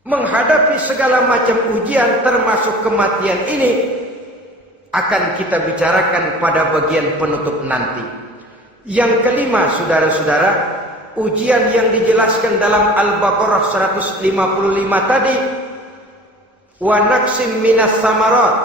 menghadapi segala macam ujian termasuk kematian ini akan kita bicarakan pada bagian penutup nanti. Yang kelima, saudara-saudara, ujian yang dijelaskan dalam Al-Baqarah 155 tadi, wa naqsim minas samarat,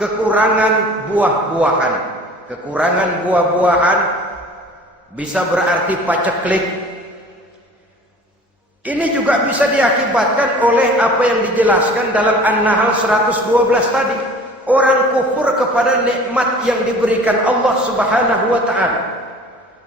kekurangan buah-buahan. Kekurangan buah-buahan bisa berarti paceklik. Ini juga bisa diakibatkan oleh apa yang dijelaskan dalam An-Nahl 112 tadi. Orang kufur kepada nikmat yang diberikan Allah Subhanahu wa ta'ala.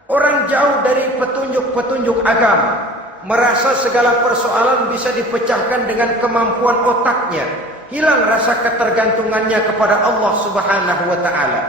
Orang jauh dari petunjuk-petunjuk agama, merasa segala persoalan bisa dipecahkan dengan kemampuan otaknya, hilang rasa ketergantungannya kepada Allah Subhanahu wa ta'ala.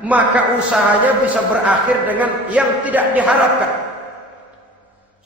Maka usahanya bisa berakhir dengan yang tidak diharapkan.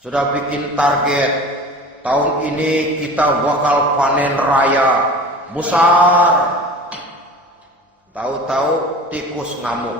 Sudah bikin target, tahun ini kita bakal panen raya besar. Tahu-tahu tikus ngamuk.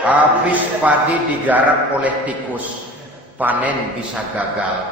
Habis padi digarap oleh tikus, panen bisa gagal.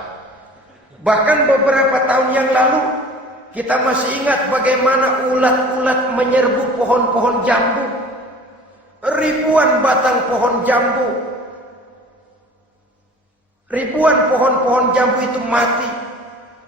Bahkan beberapa tahun yang lalu, kita masih ingat bagaimana ulat-ulat menyerbu pohon-pohon jambu. Ribuan batang pohon jambu, ribuan pohon-pohon jambu itu mati.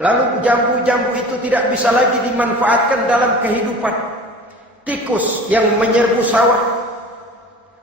Lalu jambu-jambu itu tidak bisa lagi dimanfaatkan dalam kehidupan. Tikus yang menyerbu sawah,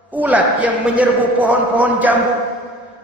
ulat yang menyerbu pohon-pohon jambu,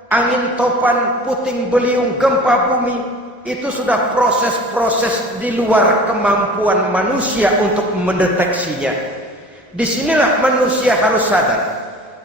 angin topan, puting beliung, gempa bumi, itu sudah proses-proses di luar kemampuan manusia untuk mendeteksinya. Disinilah manusia harus sadar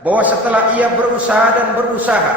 bahwa setelah ia berusaha dan berusaha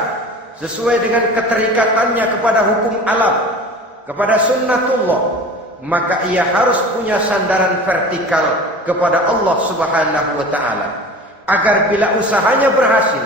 sesuai dengan keterikatannya kepada hukum alam, kepada sunnatullah, maka ia harus punya sandaran vertikal kepada Allah Subhanahu wa ta'ala, agar bila usahanya berhasil,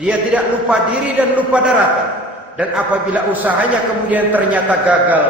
dia tidak lupa diri dan lupa daratan. Dan apabila usahanya kemudian ternyata gagal,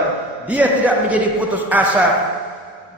dia tidak menjadi putus asa,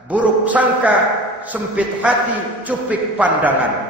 buruk sangka, sempit hati, cupik pandangan.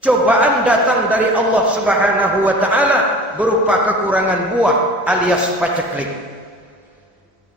Cobaan datang dari Allah Subhanahu wa ta'ala berupa kekurangan buah alias paceklik.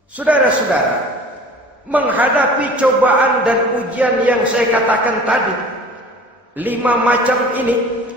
Saudara-saudara, menghadapi cobaan dan ujian yang saya katakan tadi, 5 macam ini,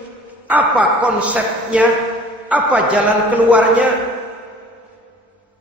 apa konsepnya, apa jalan keluarnya?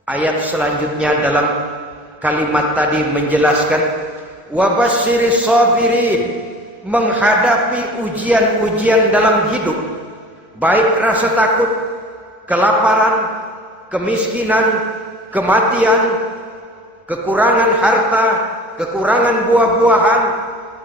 Ayat selanjutnya dalam kalimat tadi menjelaskan, wabasyiris sabirin, menghadapi ujian-ujian dalam hidup, baik rasa takut, kelaparan, kemiskinan, kematian, kekurangan harta, kekurangan buah-buahan.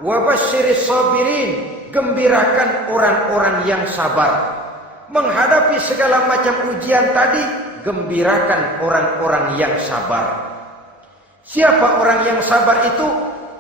Wabasyiris sabirin, gembirakan orang-orang yang sabar. Menghadapi segala macam ujian tadi, gembirakan orang-orang yang sabar. Siapa orang yang sabar itu?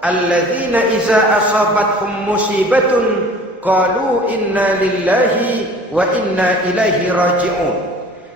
Alladzina iza asabathum musibatun qalu inna lillahi wa inna ilaihi raji'un.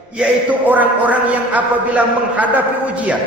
Yaitu orang-orang yang apabila menghadapi ujian,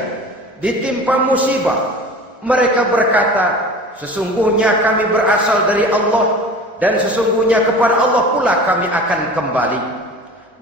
ditimpa musibah, mereka berkata, sesungguhnya kami berasal dari Allah dan sesungguhnya kepada Allah pula kami akan kembali.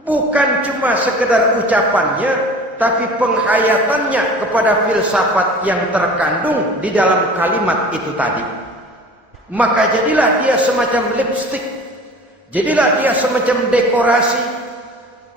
Bukan cuma sekedar ucapannya, tapi penghayatannya kepada filsafat yang terkandung di dalam kalimat itu tadi. Maka jadilah dia semacam lipstik, jadilah dia semacam dekorasi.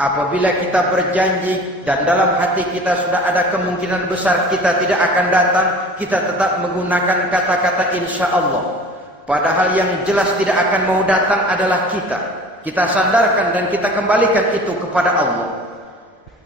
Apabila kita berjanji dan dalam hati kita sudah ada kemungkinan besar kita tidak akan datang, kita tetap menggunakan kata-kata insya Allah. Padahal yang jelas tidak akan mau datang adalah kita. Kita sandarkan dan kita kembalikan itu kepada Allah.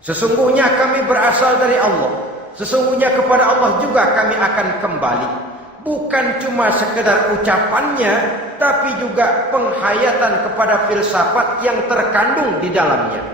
Sesungguhnya kami berasal dari Allah. Sesungguhnya kepada Allah juga kami akan kembali. Bukan cuma sekedar ucapannya, tapi juga penghayatan kepada filsafat yang terkandung di dalamnya.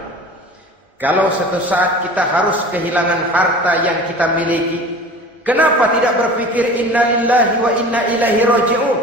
Kalau suatu saat kita harus kehilangan harta yang kita miliki, kenapa tidak berpikir inna lillahi wa inna ilaihi raji'un?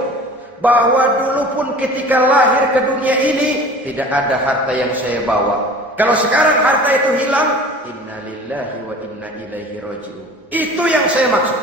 Bahwa dulu pun ketika lahir ke dunia ini, tidak ada harta yang saya bawa. Kalau sekarang harta itu hilang, inna lillahi wa inna ilaihi raji'un. Itu yang saya maksud.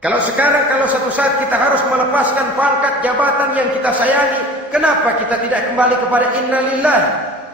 Kalau sekarang, kalau suatu saat kita harus melepaskan pangkat jabatan yang kita sayangi, kenapa kita tidak kembali kepada inna lillahi?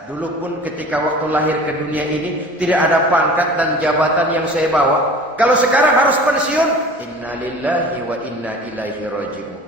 dulu pun ketika waktu lahir ke dunia ini tidak ada pangkat dan jabatan yang saya bawa. Kalau sekarang harus pensiun, inna lillahi wa inna ilaihi raji'un.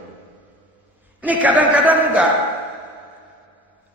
Ini kadang-kadang enggak.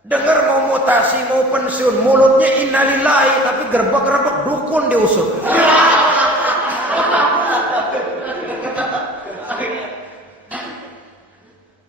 Dengar mau mutasi, mau pensiun, mulutnya inna lillahi, tapi gerbek-gerbek dukun diusut.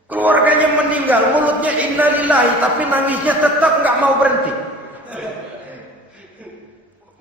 Keluarganya meninggal, mulutnya inna lillahi, tapi nangisnya tetap nggak mau berhenti.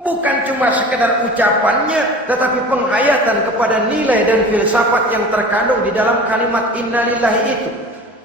Bukan cuma sekedar ucapannya, tetapi penghayatan kepada nilai dan filsafat yang terkandung di dalam kalimat inna lillahi itu.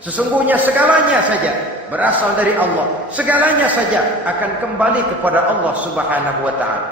Sesungguhnya segalanya saja berasal dari Allah. Segalanya saja akan kembali kepada Allah Subhanahu wa ta'ala.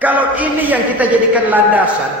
Kalau ini yang kita jadikan landasan,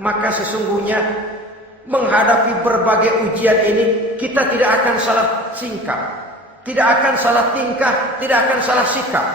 maka sesungguhnya menghadapi berbagai ujian ini kita tidak akan salah singkap, tidak akan salah tingkah, tidak akan salah sikap.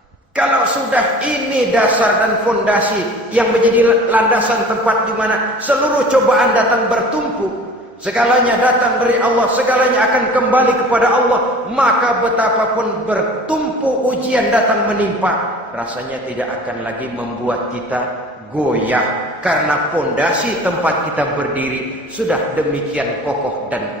Kalau sudah ini dasar dan fondasi yang menjadi landasan tempat di mana seluruh cobaan datang bertumpuk, segalanya datang dari Allah, segalanya akan kembali kepada Allah, maka betapapun bertumpu ujian datang menimpa, rasanya tidak akan lagi membuat kita goyah, karena fondasi tempat kita berdiri sudah demikian kokoh dan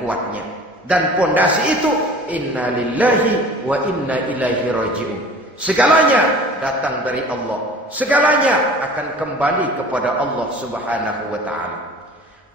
kuatnya. Dan fondasi itu inna lillahi wa inna ilaihi raji'un. Segalanya datang dari Allah, segalanya akan kembali kepada Allah Subhanahu wa ta'ala.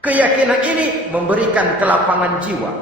Keyakinan ini memberikan kelapangan jiwa.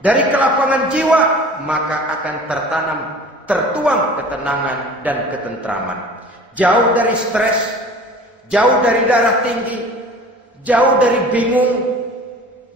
Dari kelapangan jiwa maka akan tertuang ketenangan dan ketentraman. Jauh dari stres, jauh dari darah tinggi, jauh dari bingung,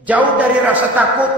jauh dari rasa takut.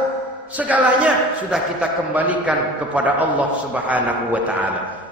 Segalanya sudah kita kembalikan kepada Allah Subhanahu wa ta'ala.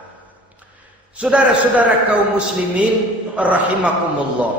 Saudara-saudara kaum muslimin rahimakumullah.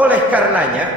Oleh karenanya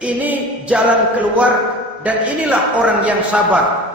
ini jalan keluar, dan inilah orang yang sabar,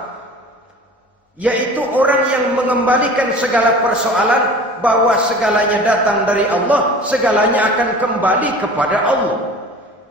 yaitu orang yang mengembalikan segala persoalan bahwa segalanya datang dari Allah, segalanya akan kembali kepada Allah.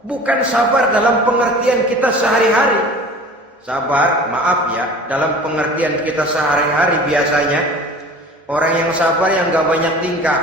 Bukan sabar dalam pengertian kita sehari-hari. Sabar, maaf ya, dalam pengertian kita sehari-hari biasanya orang yang sabar yang gak banyak tingkah,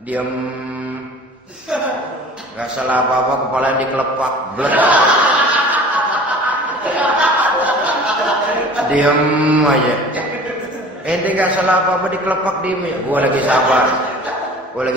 diam, gak salah apa-apa, kepala yang dikelepak, blek, diam aja. Ente gak salah apa-apa dikelepak, diem ya. Gua lagi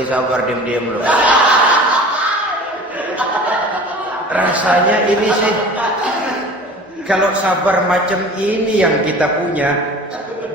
sabar, diem loh. Rasanya ini sih, kalau sabar macam ini yang kita punya,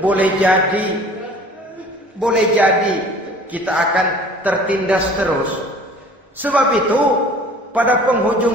boleh jadi kita akan tertindas terus. Sebab itu pada penghujung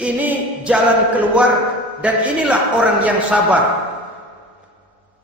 ini jalan keluar, dan inilah orang yang sabar,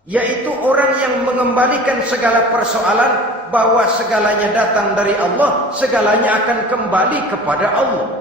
yaitu orang yang mengembalikan segala persoalan bahwa segalanya datang dari Allah, segalanya akan kembali kepada Allah.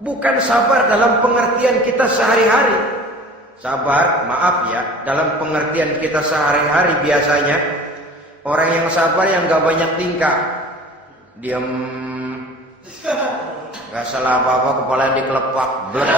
Bukan sabar dalam pengertian kita sehari-hari. Sabar, maaf ya, dalam pengertian kita sehari-hari biasanya orang yang sabar yang gak banyak tingkah, diam, gak salah apa-apa, kepala yang dikelepak, blek,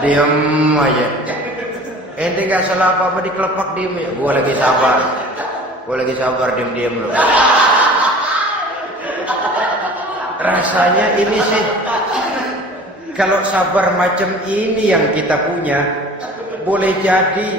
diam aja. Ente gak salah apa-apa dikelepak, diem ya. Gua lagi sabar, diem loh. Rasanya ini sih, kalau sabar macam ini yang kita punya, boleh jadi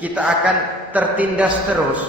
kita akan tertindas terus.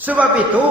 Sebab itu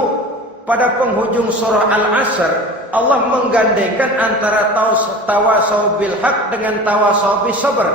pada penghujung surah Al-Asr, Allah menggandengkan antara tawasau bil haq dengan tawasau bis sabr.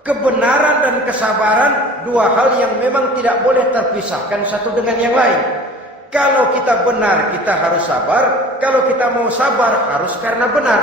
Kebenaran dan kesabaran, dua hal yang memang tidak boleh terpisahkan satu dengan yang lain. Kalau kita benar, kita harus sabar. Kalau kita mau sabar, harus karena benar.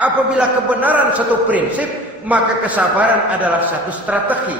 Apabila kebenaran satu prinsip, maka kesabaran adalah satu strategi.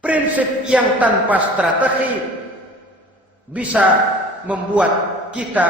Prinsip yang tanpa strategi bisa membuat kita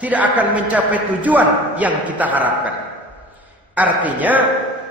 tidak akan mencapai tujuan yang kita harapkan. Artinya,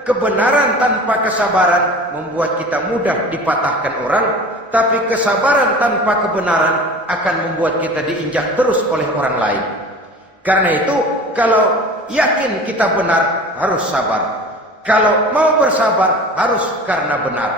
kebenaran tanpa kesabaran membuat kita mudah dipatahkan orang, tapi kesabaran tanpa kebenaran akan membuat kita diinjak terus oleh orang lain. Karena itu, kalau yakin kita benar, harus sabar. Kalau mau bersabar harus karena benar.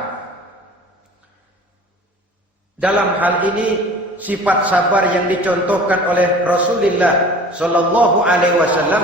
Dalam hal ini sifat sabar yang dicontohkan oleh Rasulullah Sallallahu Alaihi Wasallam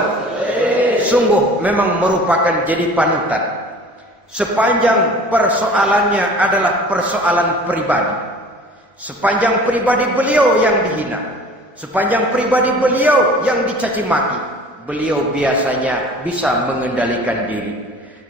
sungguh memang merupakan jadi panutan. Sepanjang persoalannya adalah persoalan pribadi, sepanjang pribadi beliau yang dihina, sepanjang pribadi beliau yang dicaci maki, beliau biasanya bisa mengendalikan diri.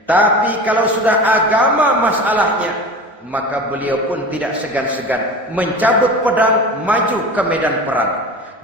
Tapi kalau sudah agama masalahnya, maka beliau pun tidak segan-segan mencabut pedang maju ke medan perang.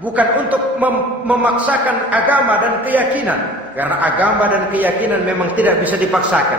Bukan untuk memaksakan agama dan keyakinan, karena agama dan keyakinan memang tidak bisa dipaksakan.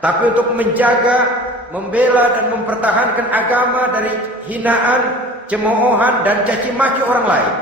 Tapi untuk menjaga, membela dan mempertahankan agama dari hinaan, cemoohan dan caci maki orang lain.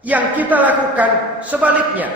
Yang kita lakukan sebaliknya.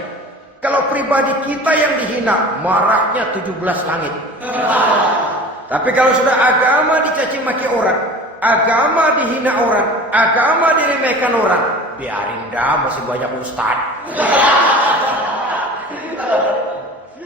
Kalau pribadi kita yang dihina, marahnya 17 langit. Tapi kalau sudah agama dicaci maki orang, agama dihina orang, agama diremehkan orang, biarin dah, masih banyak ustad.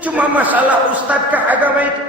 Cuma masalah ustadkah agama itu?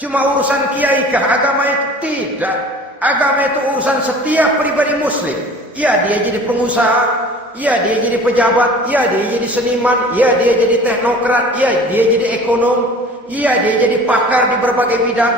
Cuma urusan kiaikah agama itu? Tidak. Agama itu urusan setiap pribadi muslim. Ya, dia jadi pengusaha, ya dia jadi pejabat, ya dia jadi seniman, ya dia jadi teknokrat, ya dia jadi ekonom, ya dia jadi pakar di berbagai bidang.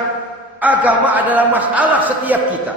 Agama adalah masalah setiap kita.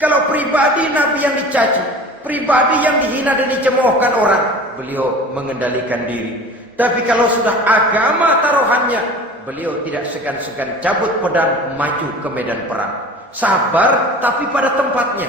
Kalau pribadi Nabi yang dicaci, pribadi yang dihina dan dicemoohkan orang, beliau mengendalikan diri. Tapi kalau sudah agama taruhannya, beliau tidak segan-segan cabut pedang maju ke medan perang. Sabar tapi pada tempatnya.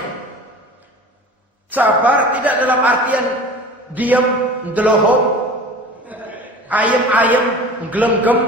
Sabar tidak dalam artian diam, delohong, ayem-ayem, gelem-gem,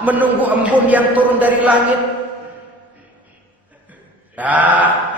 menunggu embun yang turun dari langit.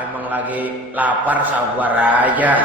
Emang lagi lapar, sabar aja.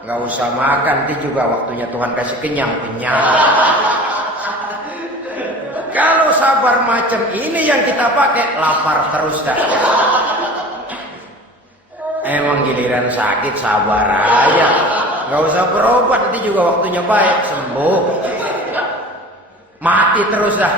Nggak usah makan, nanti juga waktunya Tuhan kasih kenyang-kenyang. Kalau sabar macam ini yang kita pakai, lapar terus dah. Emang giliran sakit sabar aja, nggak usah berobat, nanti juga waktunya baik sembuh. Mati terus dah.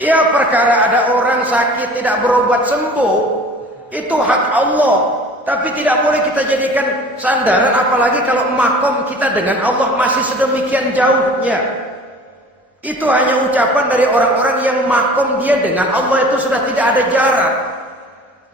Ya, perkara ada orang sakit tidak berobat sembuh, itu hak Allah. Tapi tidak boleh kita jadikan sandaran, apalagi kalau makom kita dengan Allah masih sedemikian jauhnya. Itu hanya ucapan dari orang-orang yang makom dia dengan Allah itu sudah tidak ada jarak.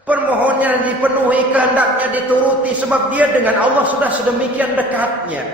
Permohonannya dipenuhi, kehendaknya dituruti, sebab dia dengan Allah sudah sedemikian dekatnya.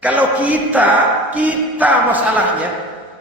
Kalau kita masalahnya,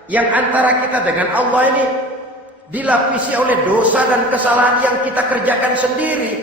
yang antara kita dengan Allah ini dilapisi oleh dosa dan kesalahan yang kita kerjakan sendiri,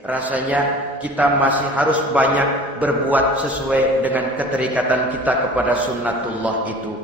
rasanya kita masih harus banyak berbuat sesuai dengan keterikatan kita kepada sunnatullah itu.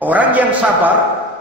Orang yang sabar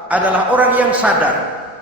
adalah orang yang sadar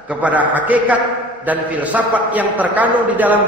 kepada hakikat dan filsafat yang terkandung di dalam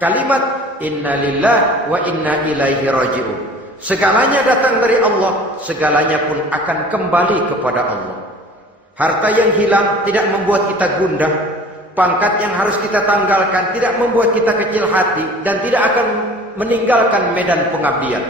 kalimat inna lillahi wa inna ilaihi raji'un. Segalanya datang dari Allah, segalanya pun akan kembali kepada Allah. Harta yang hilang tidak membuat kita gundah, pangkat yang harus kita tanggalkan tidak membuat kita kecil hati dan tidak akan meninggalkan medan pengabdian.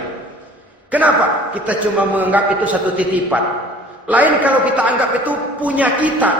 Kenapa? Kita cuma menganggap itu satu titipan. Lain kalau kita anggap itu punya kita,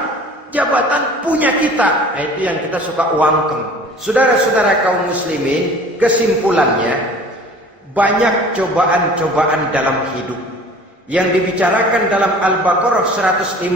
jabatan punya kita. Nah, itu yang kita suka uangkeng. Saudara-saudara kaum muslimin, kesimpulannya banyak cobaan-cobaan dalam hidup. Yang dibicarakan dalam Al-Baqarah 155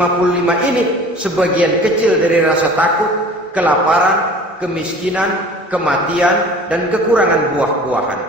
ini sebagian kecil dari rasa takut, kelaparan, kemiskinan, kematian, dan kekurangan buah-buahan.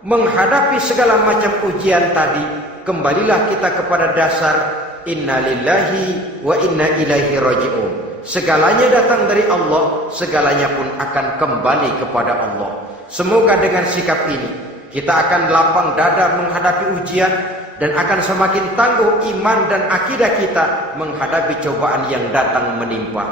Menghadapi segala macam ujian tadi, kembalilah kita kepada dasar inna lillahi wa inna ilaihi raji'un. Segalanya datang dari Allah, segalanya pun akan kembali kepada Allah. Semoga dengan sikap ini kita akan lapang dada menghadapi ujian dan akan semakin tangguh iman dan akidah kita menghadapi cobaan yang datang menimpa.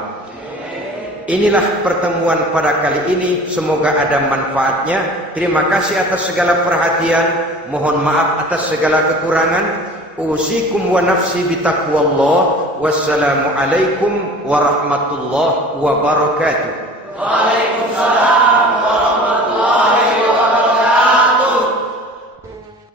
Inilah pertemuan pada kali ini, semoga ada manfaatnya. Terima kasih atas segala perhatian, mohon maaf atas segala kekurangan. Usikum wa nafsi bitaqwallah. Wassalamu alaikum warahmatullahi wabarakatuh. Waalaikumsalam.